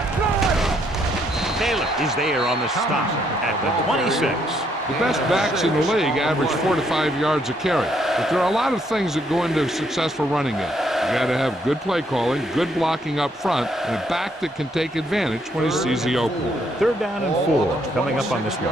Taylor is there on the stop at the 26. The best backs in the league average 4 to 5 yards a carry. But there are a lot of things that go into a successful running game. You got to have good play calling, good blocking up front, and a back that can take advantage when he sees the opening. Third down and 4 coming up on this one.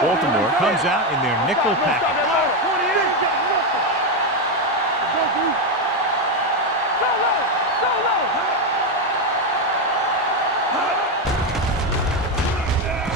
Baltimore comes out in their nickel package.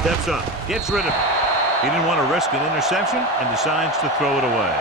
Steps up, gets rid of it. He didn't want to risk an interception and decides to throw it away.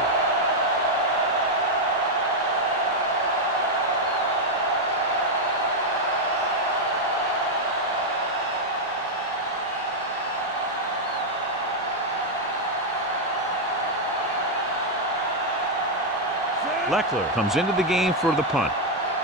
Leckler comes into the game for the punt.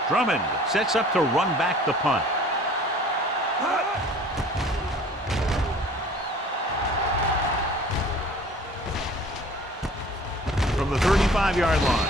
Drummond sets up to run back the punt. From the 35-yard line.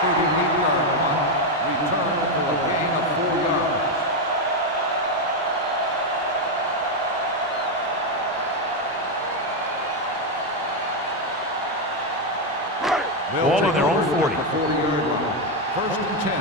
38-yard punt. Return for a gain of 4 yards. Ball on their own 40. 40-yard line. First and 10.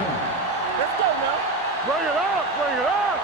Let's go now. Bring it up. Bring it up.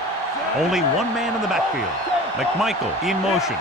Only one man in the backfield. McMichael in motion.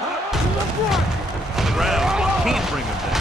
On the ground. Can't bring him down.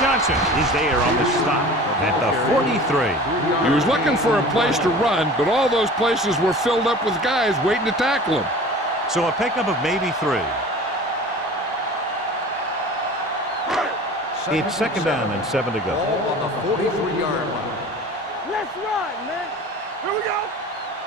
Johnson is there on the stop at the 43. He was looking for a place to run, but all those places were filled up with guys waiting to tackle him. So a pickup of maybe 3. It's second down and 7 to go. Ball on the 43-yard line. Let's run, man. Here we go.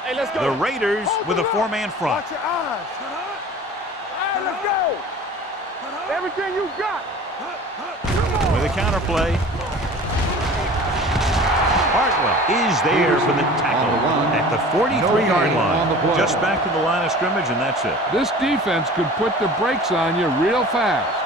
Hey, let's go. The Raiders with a 4-man front. Watch your eyes. All right, let's go. Everything you got. With a counterplay. Hartwell is there for the tackle at the 43-yard line. Just back to the line of scrimmage, and that's it. This defense could put the brakes on you real fast.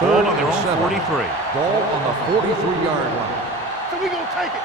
Ball on their own 43. Ball on the 43-yard line. So we gonna take it.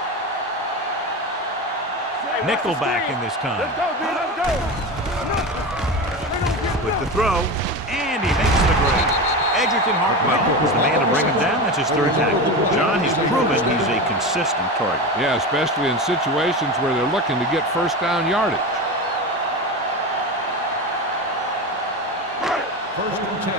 Nickelback in this time. Let's go, B. Let's go. With the throw, and he makes the grab. Edgerton Hartwell is the man to bring him down. That's his 3rd tackle. John, he's proven he's a consistent target. Yeah, especially in situations where they're looking to get first down yardage. First and 10.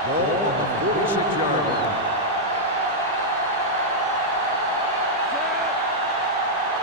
Ball on the 46-yard line.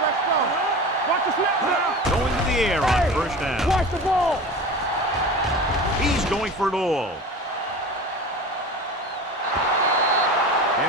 Let's go. Watch the snap now. Going to the air on first down. Watch the ball. He's going for it all.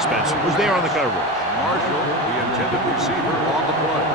Spencer was there on the coverage. Marshall, the intended receiver, on the play.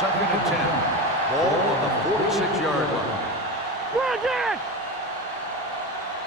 Second and 10. Ball on the 46-yard line. Bring it.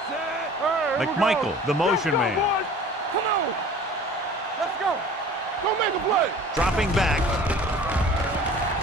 Hey, McMichael, the motion man. Boys. Come on. Let's go. Go make a play. Dropping back.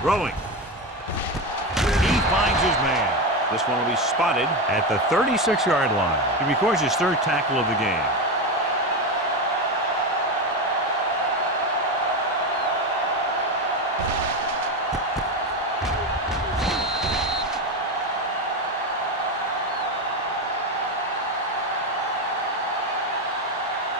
Throwing. He finds his man. This one will be spotted at the 36-yard line. He records his 3rd tackle of the game.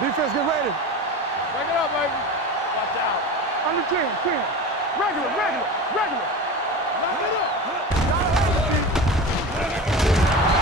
Defense, get ready. Break it up, baby. Watch out. Under 10. Regular. Lock it up.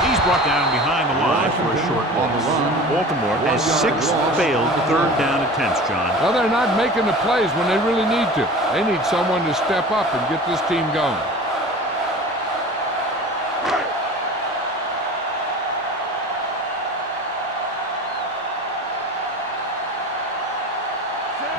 He's brought down behind the line for a short loss. Baltimore has 6 failed 3rd down attempts, John. Well, they're not making the plays when they really need to. They need someone to step up and get this team going.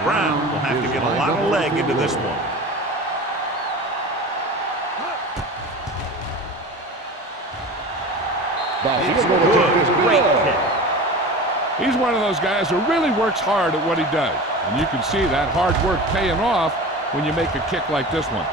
Brown will have to get a lot of leg into this one. It's good. Great kick. He's one of those guys who really works hard at what he does. And you can see that hard work paying off when you make a kick like this one.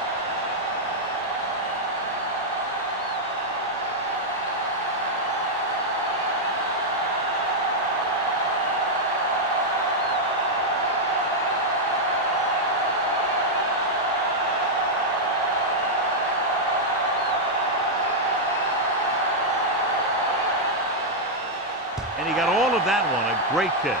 And he got all of that one. A great kick.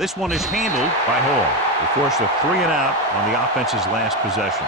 This one is handled by Hall. They forced a 3 and out on the offense's last possession.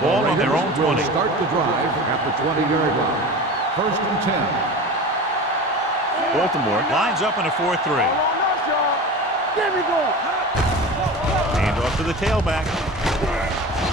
Ball on their own 20. Start the drive at the 20-yard line. First and 10. Baltimore lines up in a 4-3. There we go. Hand off to the tailback.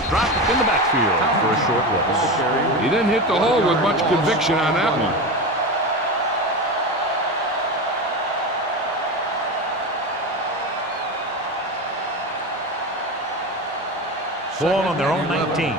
Dropped in the backfield for a short loss. He didn't hit the hole with much conviction on that one. Ball on their own 19.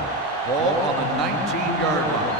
Ball on the 19-yard line.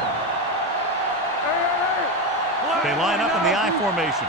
They line up in the I formation.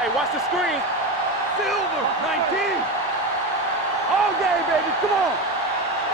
Hey, watch the screen. Silver, 19. All game, baby. Come on.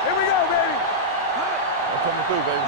Here we go, baby. I'm coming through, baby.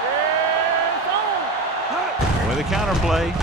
Yeah, it's on. With the counter play.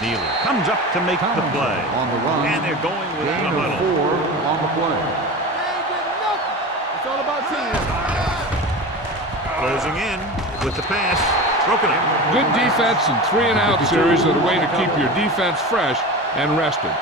Neely comes up to make the play. On the run. And they're going with Gain the of huddle. 4 on the play. They ain't getting nothing. It's all about team. Closing in with the pass. Broken up. Good defense and 3-and-out series are the way to keep your defense fresh and rested.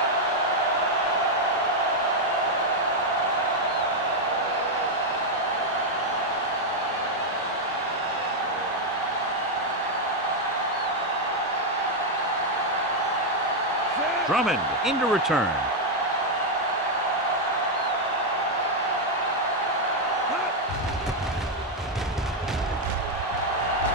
Drummond into return.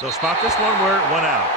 They'll spot this one where it went out.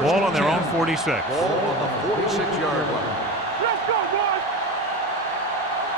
Ball on their own 46. Ball on the 46-yard line. Let's go, boys.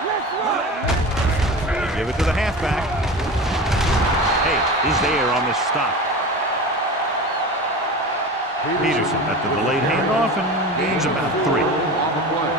Let's run. They give it to the halfback. Hey, he's there on the stop. Peterson at the delayed handoff and gains about 3. On the play.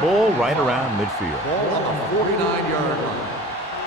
Ball right around midfield. Ball on the 49-yard line.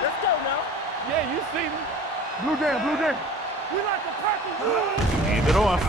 Let's go now. Yeah, you see me. Blue down, blue down. We like the purple. Hand it off.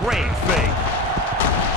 Great fake.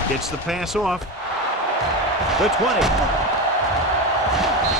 Gets the pass off. The 20.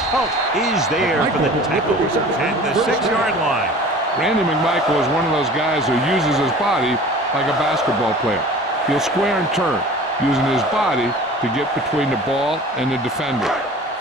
Hope is there for the tackle at the 6-yard line. Randy McMichael is one of those guys who uses his body like a basketball player. He'll square and turn, using his body to get between the ball and the defender.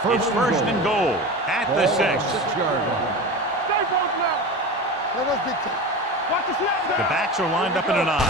It's first and goal at the 6. 6-yard line. Stay both now. Let us big time. Watch the snap down. The backs are lined up in an I.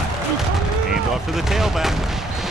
Hand off to the tailback.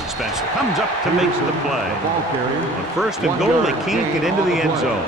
Spencer comes up to make the play. Ball carrier. On first and goal, they can't get into the end zone.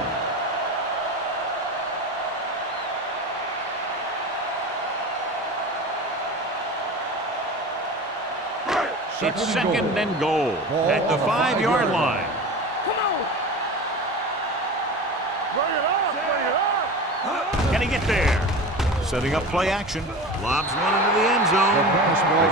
It's second and goal at the 5-yard line. Come on. Bring it up. Bring it up. Can he get there? Setting up play action. Lobs one into the end zone.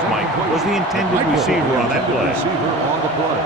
Mike was the intended receiver on that play. Receiver on the play.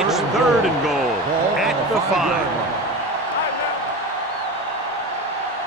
It's third and goal at the 5.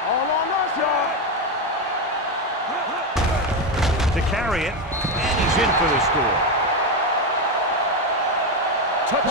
All on us, y'all. To carry it, and he's in for the score.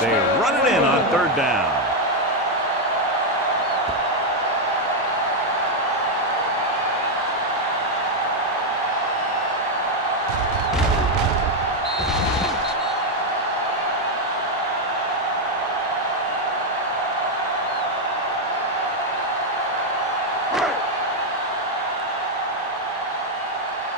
They run it in on third down.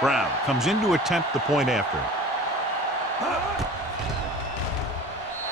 Brown comes in to attempt the point after.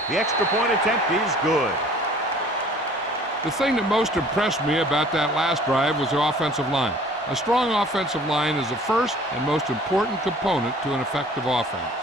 The extra point attempt is good. The thing that most impressed me about that last drive was the offensive line. A strong offensive line is the first and most important component to an effective offense.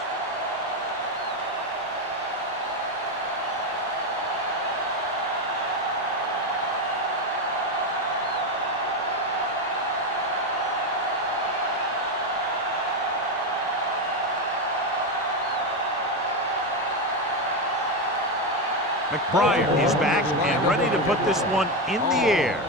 McBride is back and ready to put this one in the air.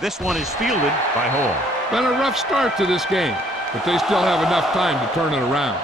This one is fielded by Hall. Been a rough start to this game, but they still have enough time to turn it around.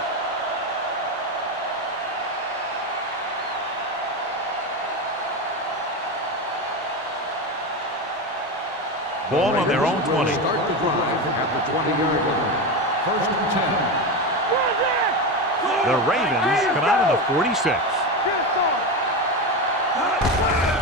Ball on their own 20. Start the drive at the 20-yard line. First and 10. The Ravens come out of the 46.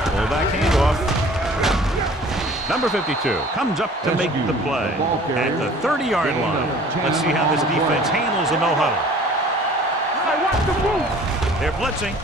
Pull back handoff. Number 52 comes up to make the play at the 30-yard line. Let's see how this defense handles the no-huddle. They're blitzing.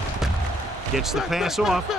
Gets the pass off.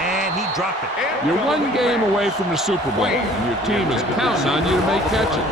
And he dropped it. You're one game away from the Super Bowl, and your team is counting on you to make catches.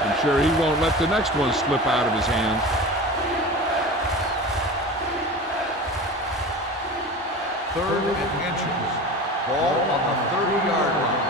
I'm sure he won't let the next one slip out of his hands. Third and inches. Ball on the 30-yard line.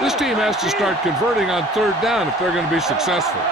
This team has to start converting on third down if they're going to be successful.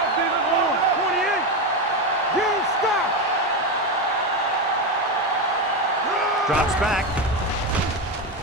Drops back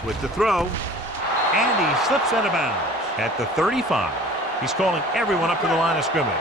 with the throw, and he slips out of bounds at the 35. He's calling everyone up to the line of scrimmage.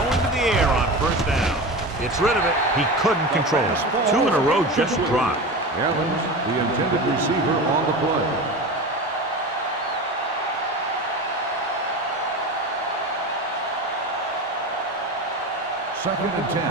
Going to the air on first down. Gets rid of it. He couldn't control it. 2 in a row just dropped. Evans, the intended receiver on the play. Second and 10.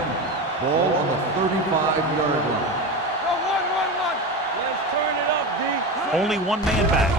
Ball on the 35-yard line. Let's turn it up, D. Only one man back.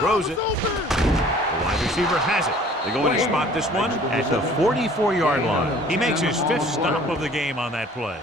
Throws it. The wide receiver has it. They're going to spot this one at the 44-yard line. He makes his 5th stop of the game on that play.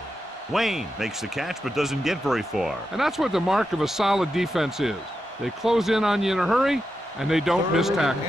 Wayne makes the catch but doesn't get very far. And that's what the mark of a solid defense is. They close in on you in a hurry, and they don't miss tackle.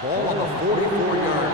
Ball on the 44-yard line.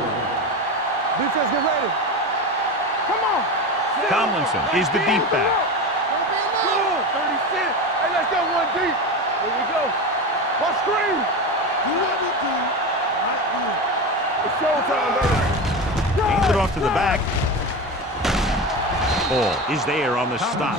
Defense, get ready. Come on. Tomlinson is the deep back. 36. Hey, let's go one deep. Here we go. Watch screen. It's showtime, baby. Hands it off to the back. Ball is there on the stop.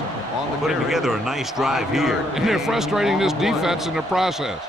Putting together a nice drive here. And they're frustrating this defense in the process.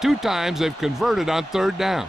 2 times they've converted on third down.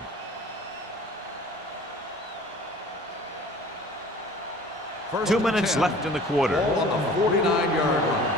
First 2 and minutes 10. left in the quarter. Ball on the 49-yard line.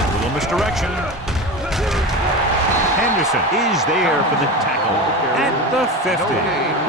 A little misdirection. Henderson is there for the tackle at the 50.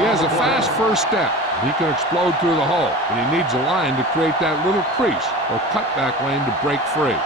He has a fast first step. He can explode through the hole, but he needs a line to create that little crease or cutback lane to break free.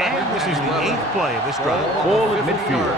And this is the 8th play of this drive. Ball Ball at midfield.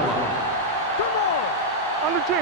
Come on. Under 10.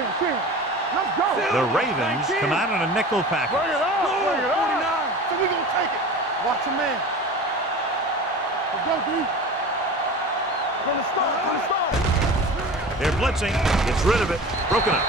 Let's go. The Ravens come out in a nickel package. Bring it on. 49. So we gonna take it. Watch your man. Let's go, D. From the start. They're blitzing. Gets rid of it. Broken up.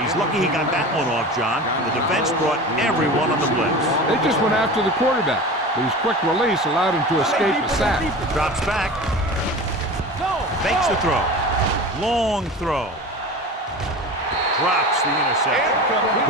He's lucky he got that one off, John. The defense brought everyone on the blitz. They just went after the quarterback, but his quick release allowed him to escape the sack. Drops back. Fakes the throw. Long throw. Drops the interception.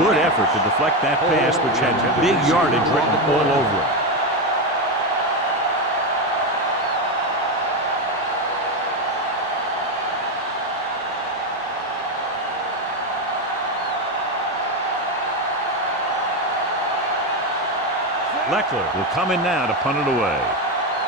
Good effort to deflect that pass, which had big yardage written all over it. Leckler will come in now to punt it away.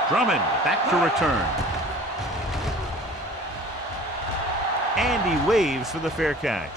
Drummond back to return. And he waves for the fair catch.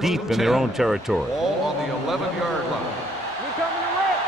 Deep in their own territory. Ball on the 11-yard line. We're coming to wreck.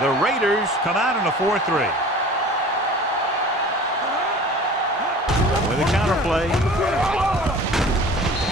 The Raiders come out in a 4-3. With a counter play.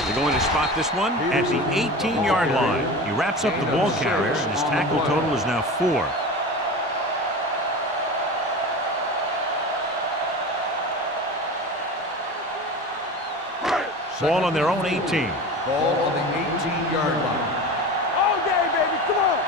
They're going to spot this one at the 18-yard line. He wraps up the ball carrier, and his tackle total is now 4. Ball on their own 18. Ball on the 18-yard line. All day, baby. Come on.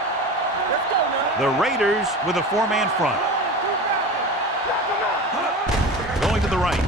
Let's go now. The Raiders with a 4-man front. Going to the right.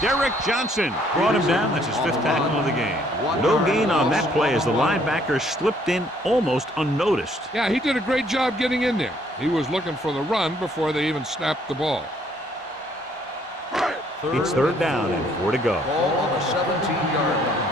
Derek Johnson brought him down. That's his 5th tackle of the game. No gain on that play as the linebacker slipped in almost unnoticed. Yeah, he did a great job getting in there. He was looking for the run before they even snapped the ball. It's 3rd down and 4 to go. Ball on the 17-yard line.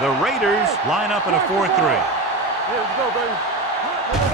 The Raiders line up in a 4-3. Let's go, baby.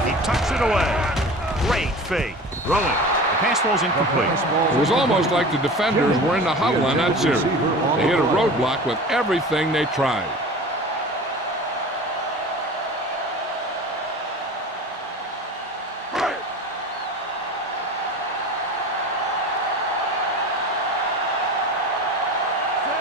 He tucks it away. Great fake. Throwing. The pass falls incomplete. It was almost like the defenders were in the huddle on that series. They hit a roadblock with everything they tried.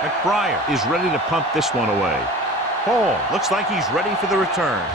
McBriar is ready to pump this one away. Hall looks like he's ready for the return.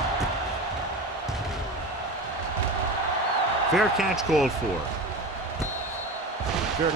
Fair catch called for.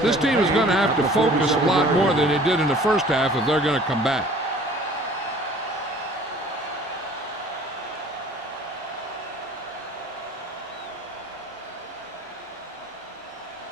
This team is going to have to focus a lot more than they did in the first half if they're going to come back.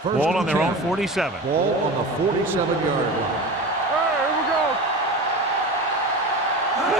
Ball on their own 47. Ball on the 47-yard line. Here we go.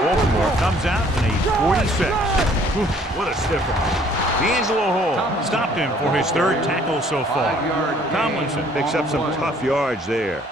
Baltimore comes out in a 46. What a stiffer. D'Angelo Hall stopped him for his 3rd tackle so far. Tomlinson picks up some tough yards there.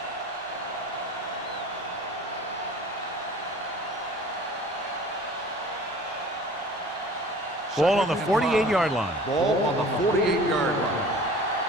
Ball on the 48-yard line. Ball on the 48-yard line.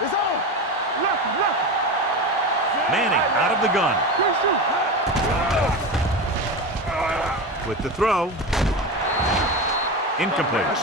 It's on. Left. Manning out of the gun. With the throw. Incomplete.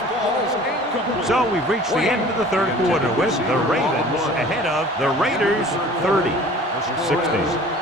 So we've reached the end of the 3rd quarter with the Ravens ahead of the Raiders 30-16.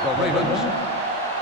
The Ravens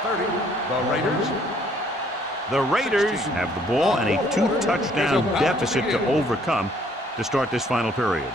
30. The Raiders. The Raiders have the ball and a 2-touchdown deficit to overcome to start this final period.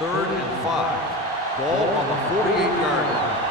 3rd and 5. Ball on the 48-yard line.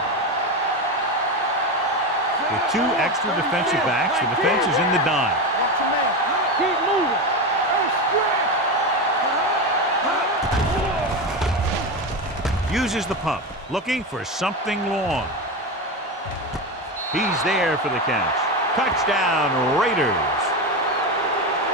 With 2 extra defensive backs, the defense is in the dime. Keep moving. Uses the pump, looking for something long. He's there for the catch. Touchdown, Raiders.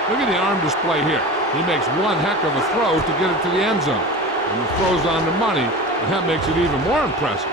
Look at the arm display here. He makes one heck of a throw to get it to the end zone. And the throw's on the money, and that makes it even more impressive.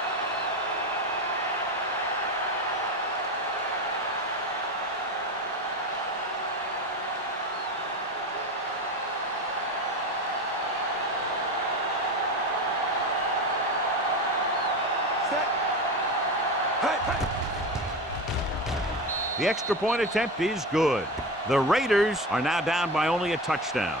The extra point attempt is good. The Raiders are now down by only a touchdown.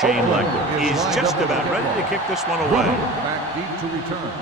Shane Lecter is just about ready to kick this one away. Back deep to return.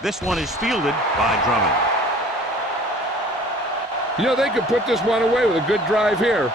This one is fielded by Drummond. You know, they could put this one away with a good drive here.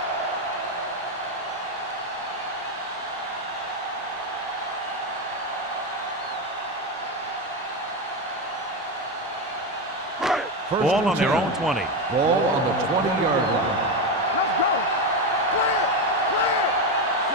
Ball on their own 20. Ball on the 20-yard line.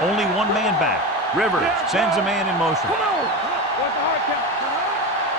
Only one man back. Rivers sends a man in motion. Come on. Watch the hard count.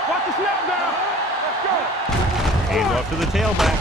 Watch the snap down. Let's go. Hand off to the tailback.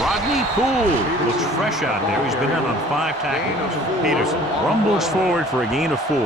Rodney Poole looks fresh out there. He's been in on 5 tackles. Peterson rumbles forward for a gain of 4.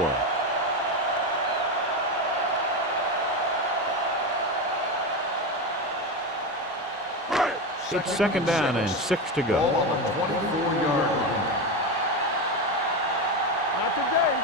It's 2nd down and 6 to Ball go. on the 24-yard line. Not today.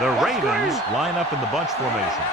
The Ravens line up in the bunch formation.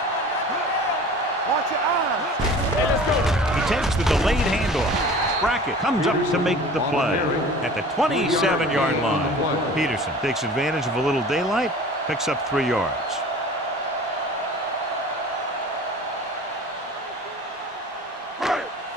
Watch your eyes. Hey, let's go. He takes the delayed handoff. Brackett comes up to make the play at the 27-yard line. Peterson takes advantage of a little daylight, picks up 3 yards.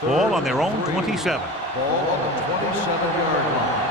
Ball on their own 27. Ball on the 27-yard line.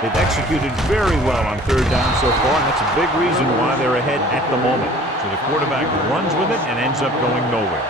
They've executed very well on third down so far, and that's a big reason why they're ahead at the moment. So the quarterback runs with it and ends up going nowhere.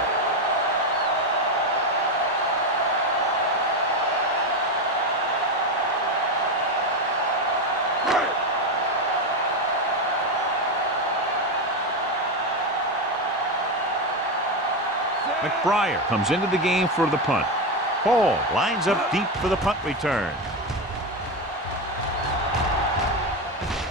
McBriar comes into the game for the punt. Hall lines up deep for the punt return.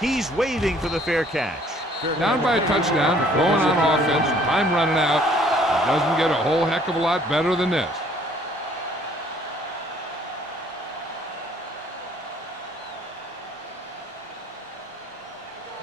He's waving for the fair catch. Down by a touchdown, going on offense, time running out. It doesn't get a whole heck of a lot better than this.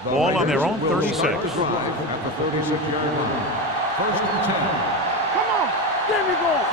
Ball on their own 36. At the 36-yard line. First and 10. Come on. Give me ball.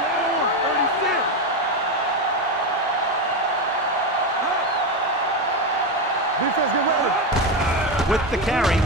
36. Defense, get ready. With the carry,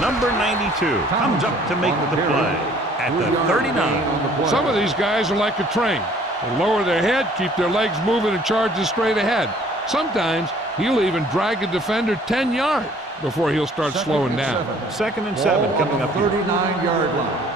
number 92 comes up to make the play at the 39. Some of these guys are like a train. They lower their head, keep their legs moving, and charge it straight ahead. Sometimes he'll even drag a defender 10 yards before he'll start slowing down. 2nd and 7 coming up here. 39-yard line.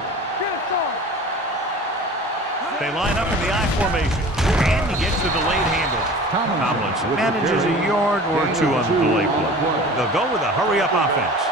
They line up in the I formation, and he gets the delayed handoff. Tomlinson manages a yard or 2 on the delay play. They'll go with a hurry-up offense.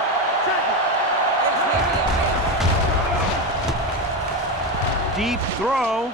Deep throw.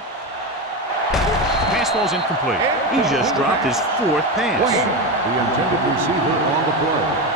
Pass falls incomplete. He just dropped his 4th pass. The intended receiver on the play.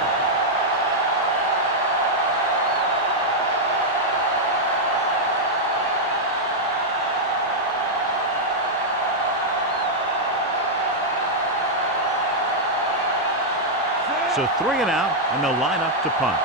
So 3 and out, and they'll line up to punt.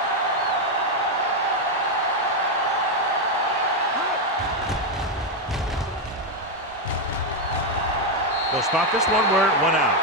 They'll spot this one where it went out.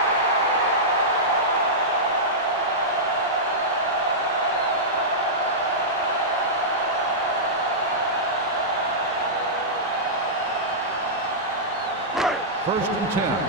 First and 10.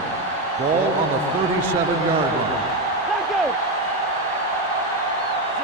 Ball on the 37-yard line.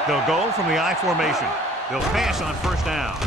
They'll go from the I formation. They'll pass on first down.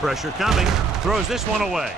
Pressure coming. Throws this one away.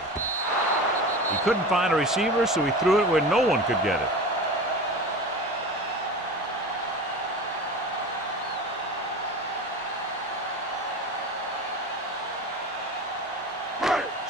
He couldn't find a receiver, so he threw it where no one could get it.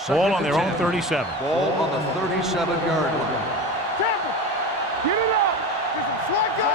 Ball on their own 37. Ball on the 37-yard line. Get it up.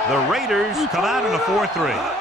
The Raiders come out in a 4-3.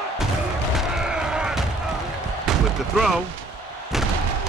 With the throw,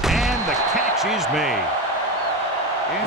and the catch is made.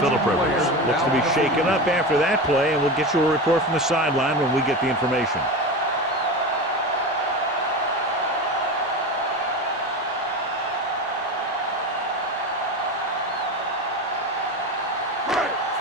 Phillip Rivers looks to be shaken up after that play, and we'll get you a report from the sideline when we get the information.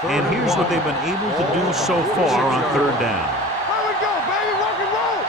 And here's what they've been able to do so far on third down. Here we go, baby. Rock and roll.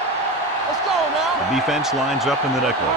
Let's go now. The defense lines up in the nickel.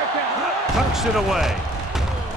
Tucks it away.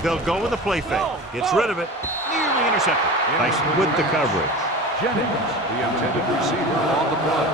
They'll go with a play fake. Gets rid of it. Nearly intercepted. Tyson with the coverage. Jennings, the intended receiver on the play.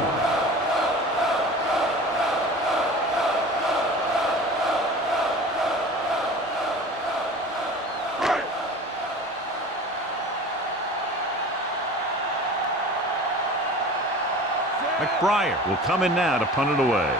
McBriar will come in now to punt it away.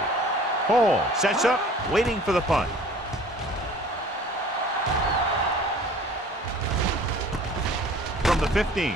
Hall sets up, waiting for the punt. From the 15.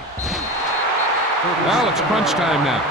Well, it's crunch time now.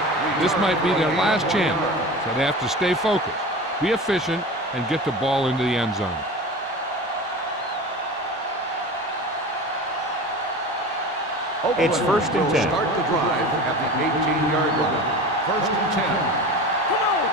This might be their last chance, so they have to stay focused, be efficient, and get the ball into the end zone. It's first and 10. Start the drive at the 18-yard line. First and 10. Come on.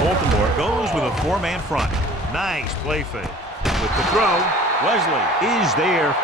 Baltimore goes with a four-man front. Nice play fake. With the throw, Wesley is there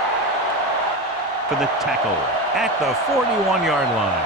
for the tackle at the 41-yard line.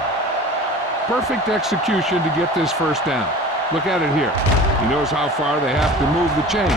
Perfect execution to get this first down. Look at it here. He knows how far they have to move the chain,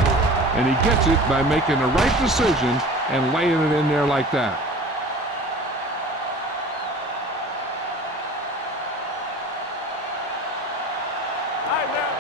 and he gets it by making the right decision and laying it in there like that. All right, man.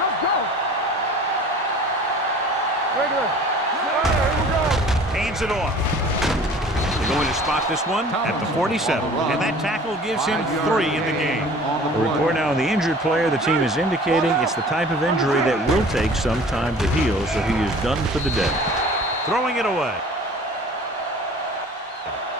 Let's go. Regular. All right, here we go. Hands it off. They're going to spot this one at the 47, and that tackle gives him 3 in the game. A report now on the injured player. The team is indicating it's the type of injury that will take some time to heal, so he is done for the day. Throwing it away.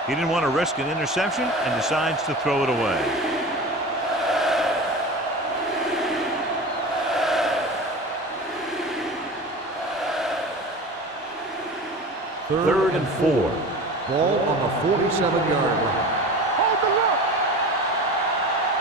He didn't want to risk an interception and decides to throw it away. Third and 4. Ball on the 47-yard line. Hold the look.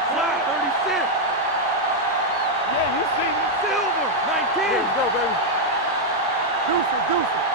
Flat 36. Yeah, you see me. Silver. 19. Here we go, baby. Deuce it.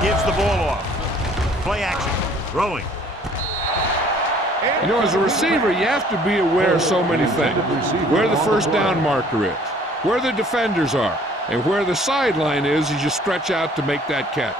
Gives the ball off. Play action. Throwing. You know, as a receiver, you have to be aware of so many things. Where the first down marker is, where the defenders are, and where the sideline is as you stretch out to make that catch.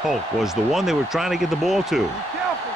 Hulk was the one they were trying to get the ball to. Be careful.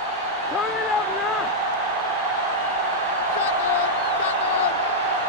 Turn it up now.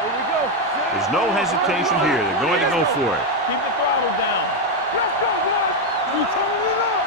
Here we go. There's no hesitation here. They're going to go for it. Keep the throttle down. Let's go, boys. You turn it up.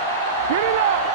Get it up.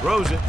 Throws it.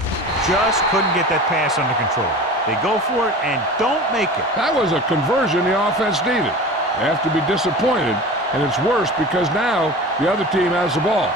Just couldn't get that pass under control. They go for it and don't make it. That was a conversion the offense needed. They have to be disappointed, and it's worse because now the other team has the ball.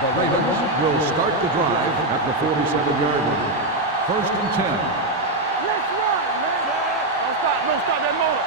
The Ravens will start the drive at the 47-yard line. First and 10. Let's run, man. Don't stop that motor.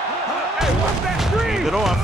Hey, what's that screen? Hand it off.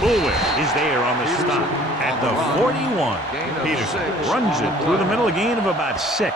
Bullware is there on the stop at the 41. Peterson runs it through the middle, a gain of about 6.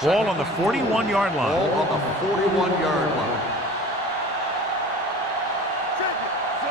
Ball on the 41-yard line. Ball on the 41-yard line.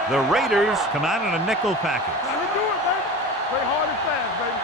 The Raiders come out in a nickel package. We do it, baby. Play hard and fast, baby.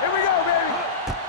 Here we go, baby.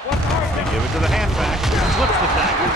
What's the hurry? They give it to the halfback. Flips the tackle.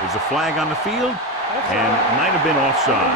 There's a flag on the field, and it might have been offside.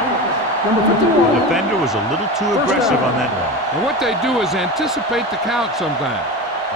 Number The 51. defender was a little too aggressive on that one. And what they do is anticipate the count sometimes.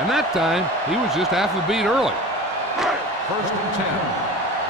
And that time, he was just half a beat early. First and 10.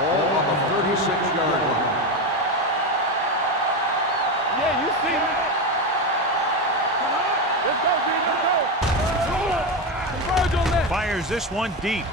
Ball on the 36-yard line. Yeah, you see me. Let's go, B. Let's go. Converge on that. Fires this one deep.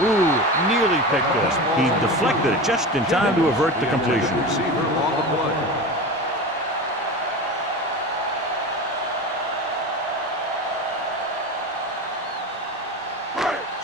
Ooh, nearly picked off. He deflected it just in time to avert the completion. Receiver on the play.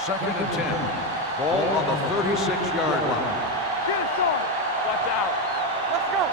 Second and 10. Ball on the 36-yard line. Get it started. Watch out. Let's go.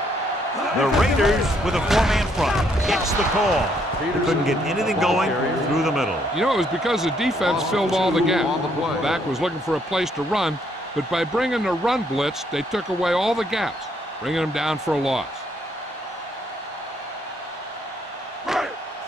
The Raiders with a four-man front gets the call. They couldn't get anything going through the middle. You know, it was because the defense filled all the gaps. The back was looking for a place to run, but by bringing the run blitz, they took away all the gaps, bringing them down for a loss.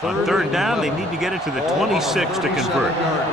On third down, they need to get it to the 26 to convert. You can't stop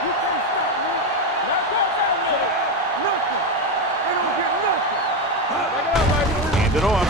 me. Now go down there. Nothing. They don't get nothing. Take it out, baby. Hand it off.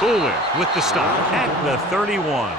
Bullware with the stop at the 31.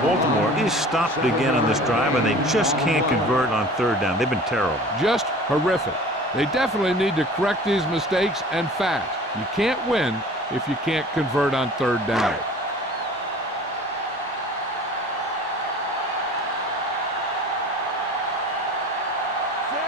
Baltimore is stopped again on this drive, and they just can't convert on third down. They've been terrible. Just horrific. They definitely need to correct these mistakes and fast. You can't win if you can't convert on third down.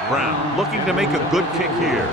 Brown looking to make a good kick here.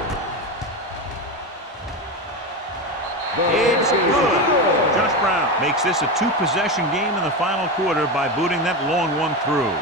It's good. Josh Brown makes this a two-possession game in the final quarter by booting that long one through.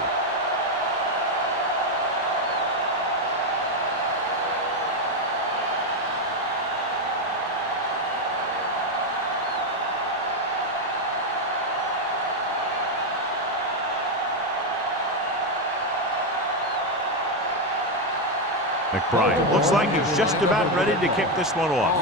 McBride looks like he's just about ready to kick this one off.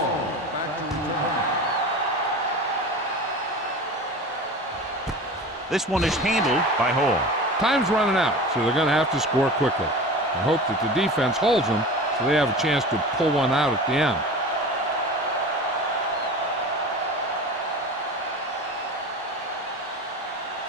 This one is handled by Hall. Time's running out, so they're going to have to score quickly. I hope that the defense holds them so they have a chance to pull one out at the end.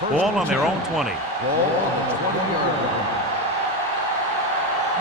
Ball on their own 20. Ball on the 20-yard line.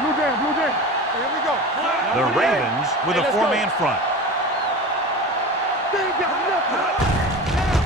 Blue game, blue game. Here we go. The Ravens with a four-man front. They ain't got nothing.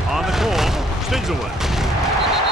On the call, Stinselwood.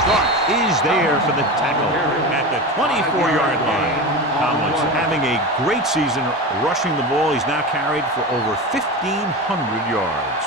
Start is there for the tackle at the 24-yard line. Tomlin's having a great season rushing the ball. He's now carried for over 1,500 yards.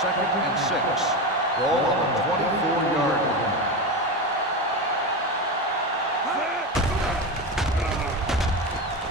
2nd and 6. Ball on the 24-yard line.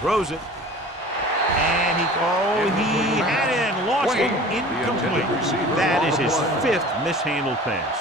Throws it. And he had it and lost it. Incomplete. That is his 5th mishandled pass.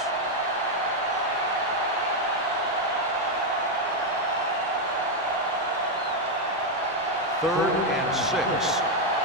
Third and 6.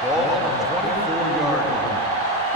Ball on the 24-yard line.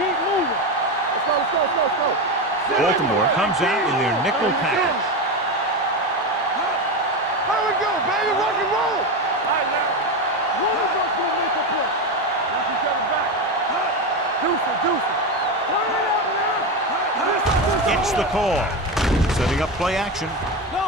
Keep moving. Let's go. Baltimore comes out in their nickel package. There we go, baby. Rock and roll. All right, now. One of us will make a play. Knock each other back. Deuce it. Turn it up now. Gets the call. Setting up play action.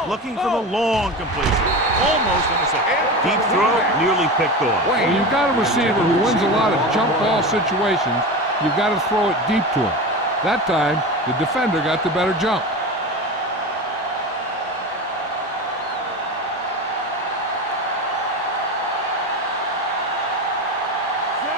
Looking for the long completion. Almost intercepted. Deep throw, nearly picked off. When you've got a receiver who wins a lot of jump ball situations, you've got to throw it deep to him. That time, the defender got the better jump.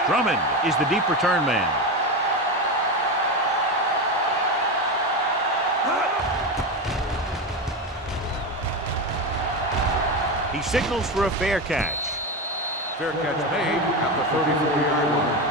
Drummond is the deep return man. He signals for a fair catch. Fair catch made at the 34-yard line.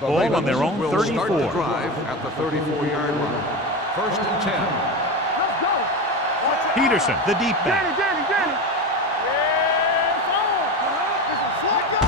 Ball on their own 34. Will start the drive at the 34-yard line. 1st and 10. Let's go. Peterson, the deep back. Danny. It's on. This is Flacco.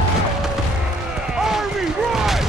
Army, run.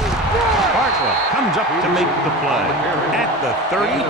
Barkley comes up to make the play at the 35.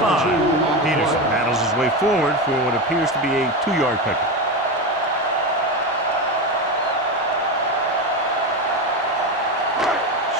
Peterson battles his way forward for what appears to be a 2-yard pickup.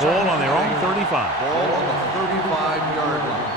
Ball on their own 35. Ball on the 35-yard line.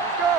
Let's go.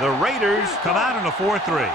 The Raiders come out in a 4-3.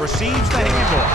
Receives the handoff.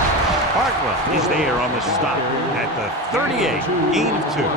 Hartwell is there on the stop at the 38. Gain of 2.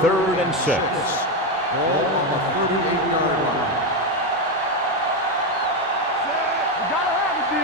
Third and 6. Ball on the 38-yard line. You gotta have it, D.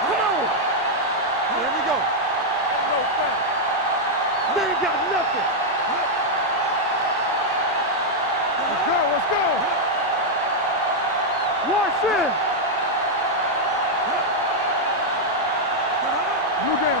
Come on. Here we go. Ain't no foul. They ain't got nothing. Let's go. Watch in. Blue game.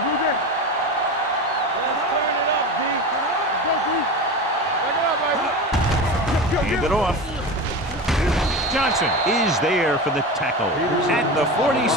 Let's turn it up, D. Let's go, D. Back it up, baby. Hand it off. Johnson is there for the tackle at the 46.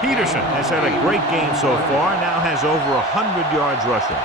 Peterson has had a great game so far, now has over 100 yards rushing.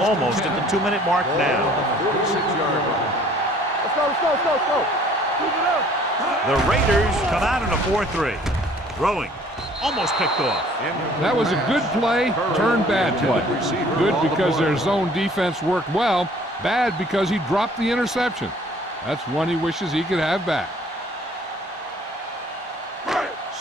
Almost at the 2-minute mark now. 46-yard line. Let's go. Move it up. The Raiders come out in a 4-3. Throwing. Almost picked off. That was a good play, turned bad play. Good because their zone defense worked well. Bad because he dropped the interception. That's one he wishes he could have back.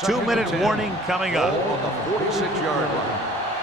2-minute warning coming up. Ball on the 46-yard line.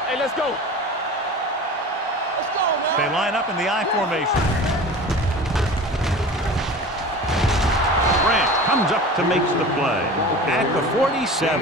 Hey, let's go. Let's go, man. They line up in the I formation. Branch comes up to make the play. At the 47,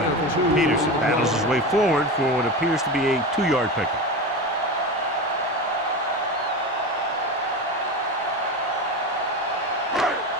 Peterson battles his way forward for what appears to be a 2-yard pickup.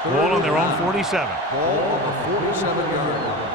Ball on their own 47. Ball on the 47-yard line.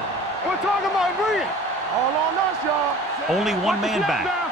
We're talking about bringing. All on us, y'all. Only one man back. Now.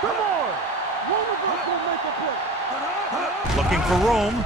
Come on. One of us will make a play. Looking for room.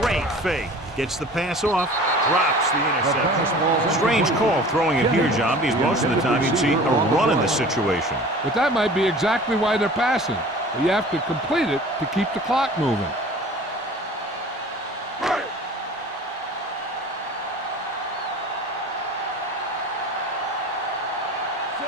Great fake. Gets the pass off. Drops the interception. Strange call throwing it here, John, because most of the time you'd see a run in this situation. But that might be exactly why they're passing. You have to complete it to keep the clock moving.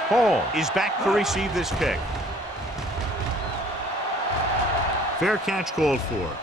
Hall is back to receive this kick. Fair catch called for.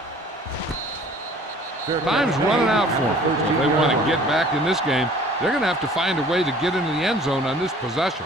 Time's running out for them. So if they want to get back in this game, they're going to have to find a way to get into the end zone on this possession.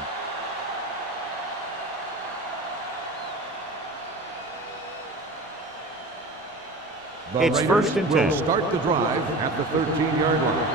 It's first and 10. Will start the drive at the 13-yard line.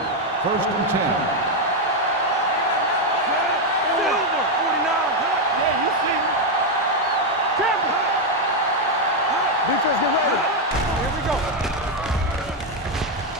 First and 10.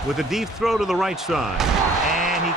With a deep throw to the right side. And he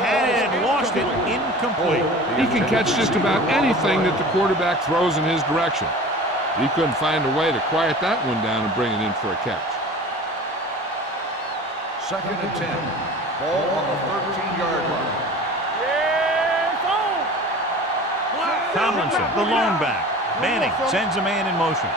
had it, lost it, incomplete. He can catch just about anything that the quarterback throws in his direction. He couldn't find a way to quiet that one down and bring it in for a catch. Second and 10. Ball on the 13-yard line. Tomlinson, the lone back. Manning sends a man in motion.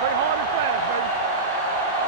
Play hard and fast, baby.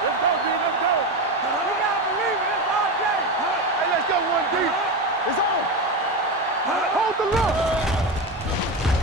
Let's go, D. Let's go. You gotta believe it. It's all day. Hey, let's go, 1D. It's on. Hold the look.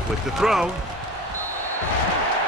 With the throw.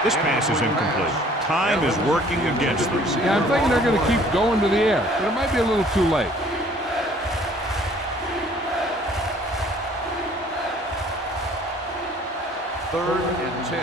This pass is incomplete. Time is working against them. Yeah, I'm thinking they're going to keep going to the air, but it might be a little too late. Third and 10.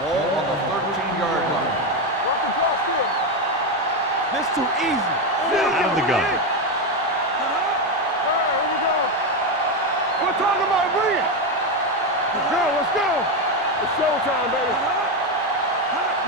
Ball on the 13-yard line. This too easy. Out of the gun. Here we go. We're talking about bringing. Let's go, let's go. It's showtime, baby.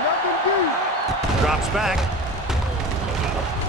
Nothing deep. Drops back.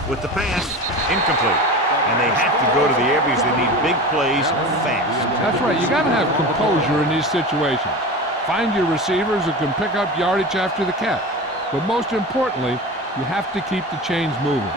With the pass, incomplete. And they have to go to the air because they need big plays fast. That's right. You got to have composure in these situations. Find your receivers who can pick up yardage after the catch. But most importantly, you have to keep the chains moving.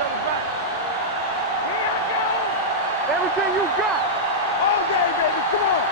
Everything you got. All day, baby. Come on.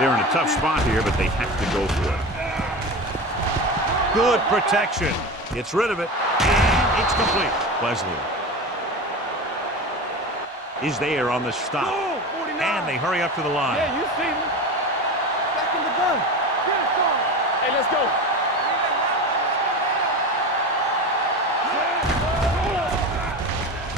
They're in a tough spot here, but they have to go for it. Good protection. Gets rid of it. And it's complete. Wesley is there on the stop. And they hurry up to the line. Yeah, you see me. Back in the gun. Get it, son. Hey, let's go.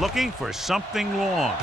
Looking for something long.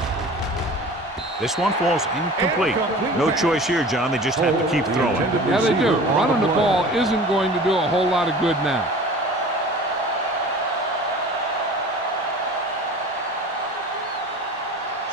This one falls incomplete. No choice here, John. They just have to keep throwing. Yeah, they do. Running the ball isn't going to do a whole lot of good now.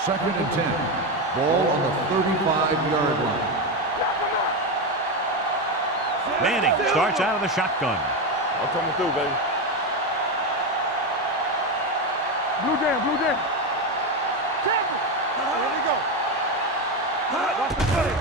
Second and 10. Ball on the 35-yard line. Manning starts out of the shotgun. I'm coming through, baby. Blue jam, blue jam. Here we go. Watch the play.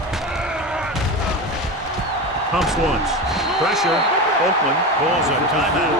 Pumps once. Pressure. Oakland calls a timeout.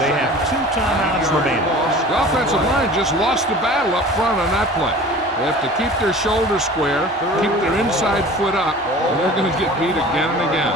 They have 2 timeouts remaining. The offensive line just lost the battle up front on that play. They have to keep their shoulders square, keep their inside foot up, and they're going to get beat again and again.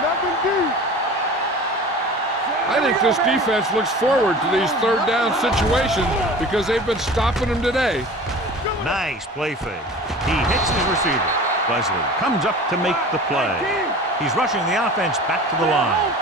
Nothing deep. I think this defense looks forward to these third down situations because they've been stopping them today. Nice play fake. He hits his receiver. Wesley comes up to make the play. He's rushing the offense back to the line.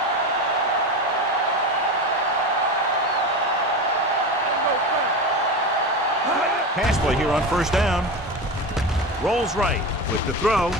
Pass play here on first down. Rolls right with the throw,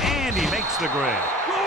and he makes the grab.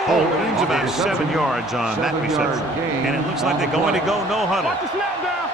Holt gains about 7 yards on that reception. And it looks like they're going to go no huddle. Watch the snap down.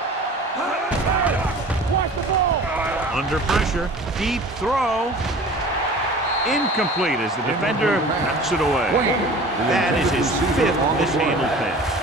Watch the ball. Under pressure. Deep throw. Incomplete as the defender knocks it away. That is his 5th mishandled pass.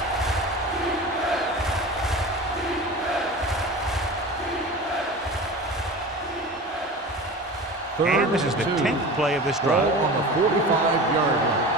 And this is the 10th play of this drive. On the 45-yard line.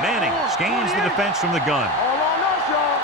Manning scans the defense from the gun. All on us, y'all.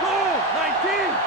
Go, 19.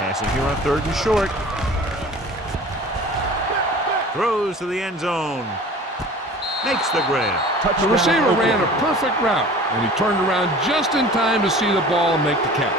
Passing here on 3rd and short. Throws to the end zone. Makes the grab. The receiver ran a perfect route, and he turned around just in time to see the ball and make the catch.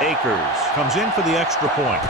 Akers comes in for the extra point.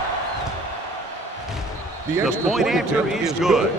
The point after is good.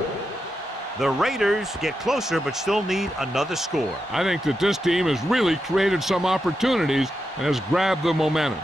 The Raiders get closer but still need another score. I think that this team has really created some opportunities and has grabbed the momentum.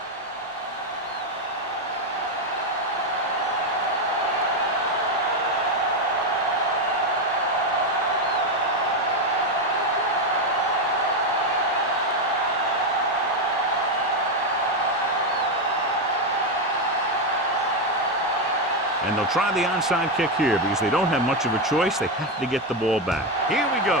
And they'll try the onside kick here because they don't have much of a choice. They have to get the ball back. Here we go.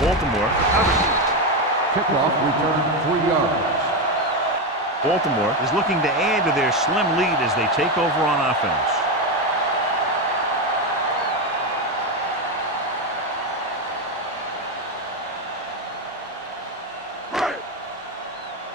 Baltimore recovers. Kickoff return 3 yards. Baltimore is looking to add to their slim lead as they take over on offense.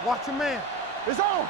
Watch your man. It's on.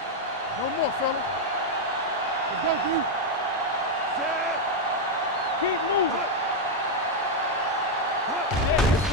No more, fella. Let's go, dude. Set. Keep moving.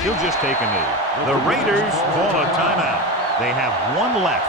He'll just take a knee. The Raiders call a timeout. They have 1 left.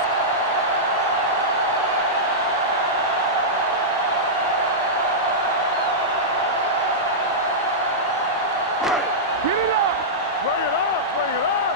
Get it up. Bring it up. Bring it up.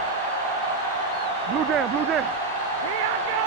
Blue down. Blue down. Here I go.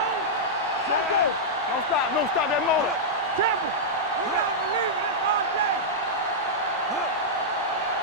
Let's go. Don't stop. Don't stop that motor. Temple. We don't believe it. It's all day.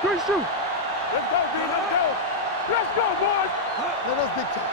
Good shoot. Let's go, B. Let's go. Let's go, boys. Let us big time.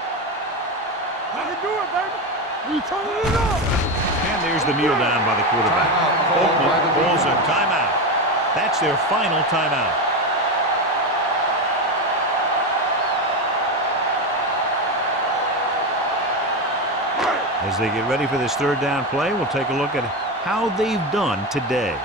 I can do it, baby. We turning it up. And there's the kneel down by the quarterback. Oakland calls a timeout. That's their final timeout. As they get ready for this 3rd down play, we'll take a look at how they've done today.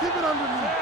Keep it underneath.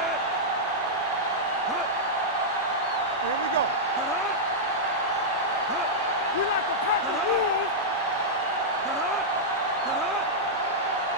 Here we go. We like to crack the rules.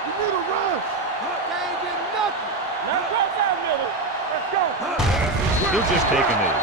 We need a rush. They ain't getting nothing. Let's go down middle. Let's go. He'll just take a knee.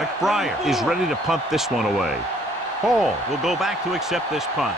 McBride is ready to punt this one away. Hall will go back to accept this punt.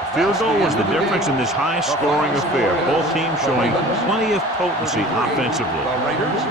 A field goal was the difference in this high-scoring affair. Both teams showing plenty of potency offensively. The Raiders,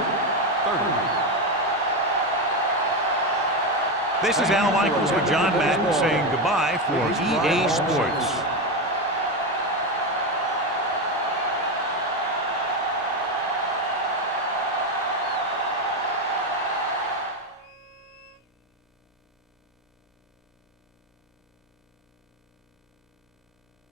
30. This is Al Michaels with John Madden saying goodbye for EA Sports.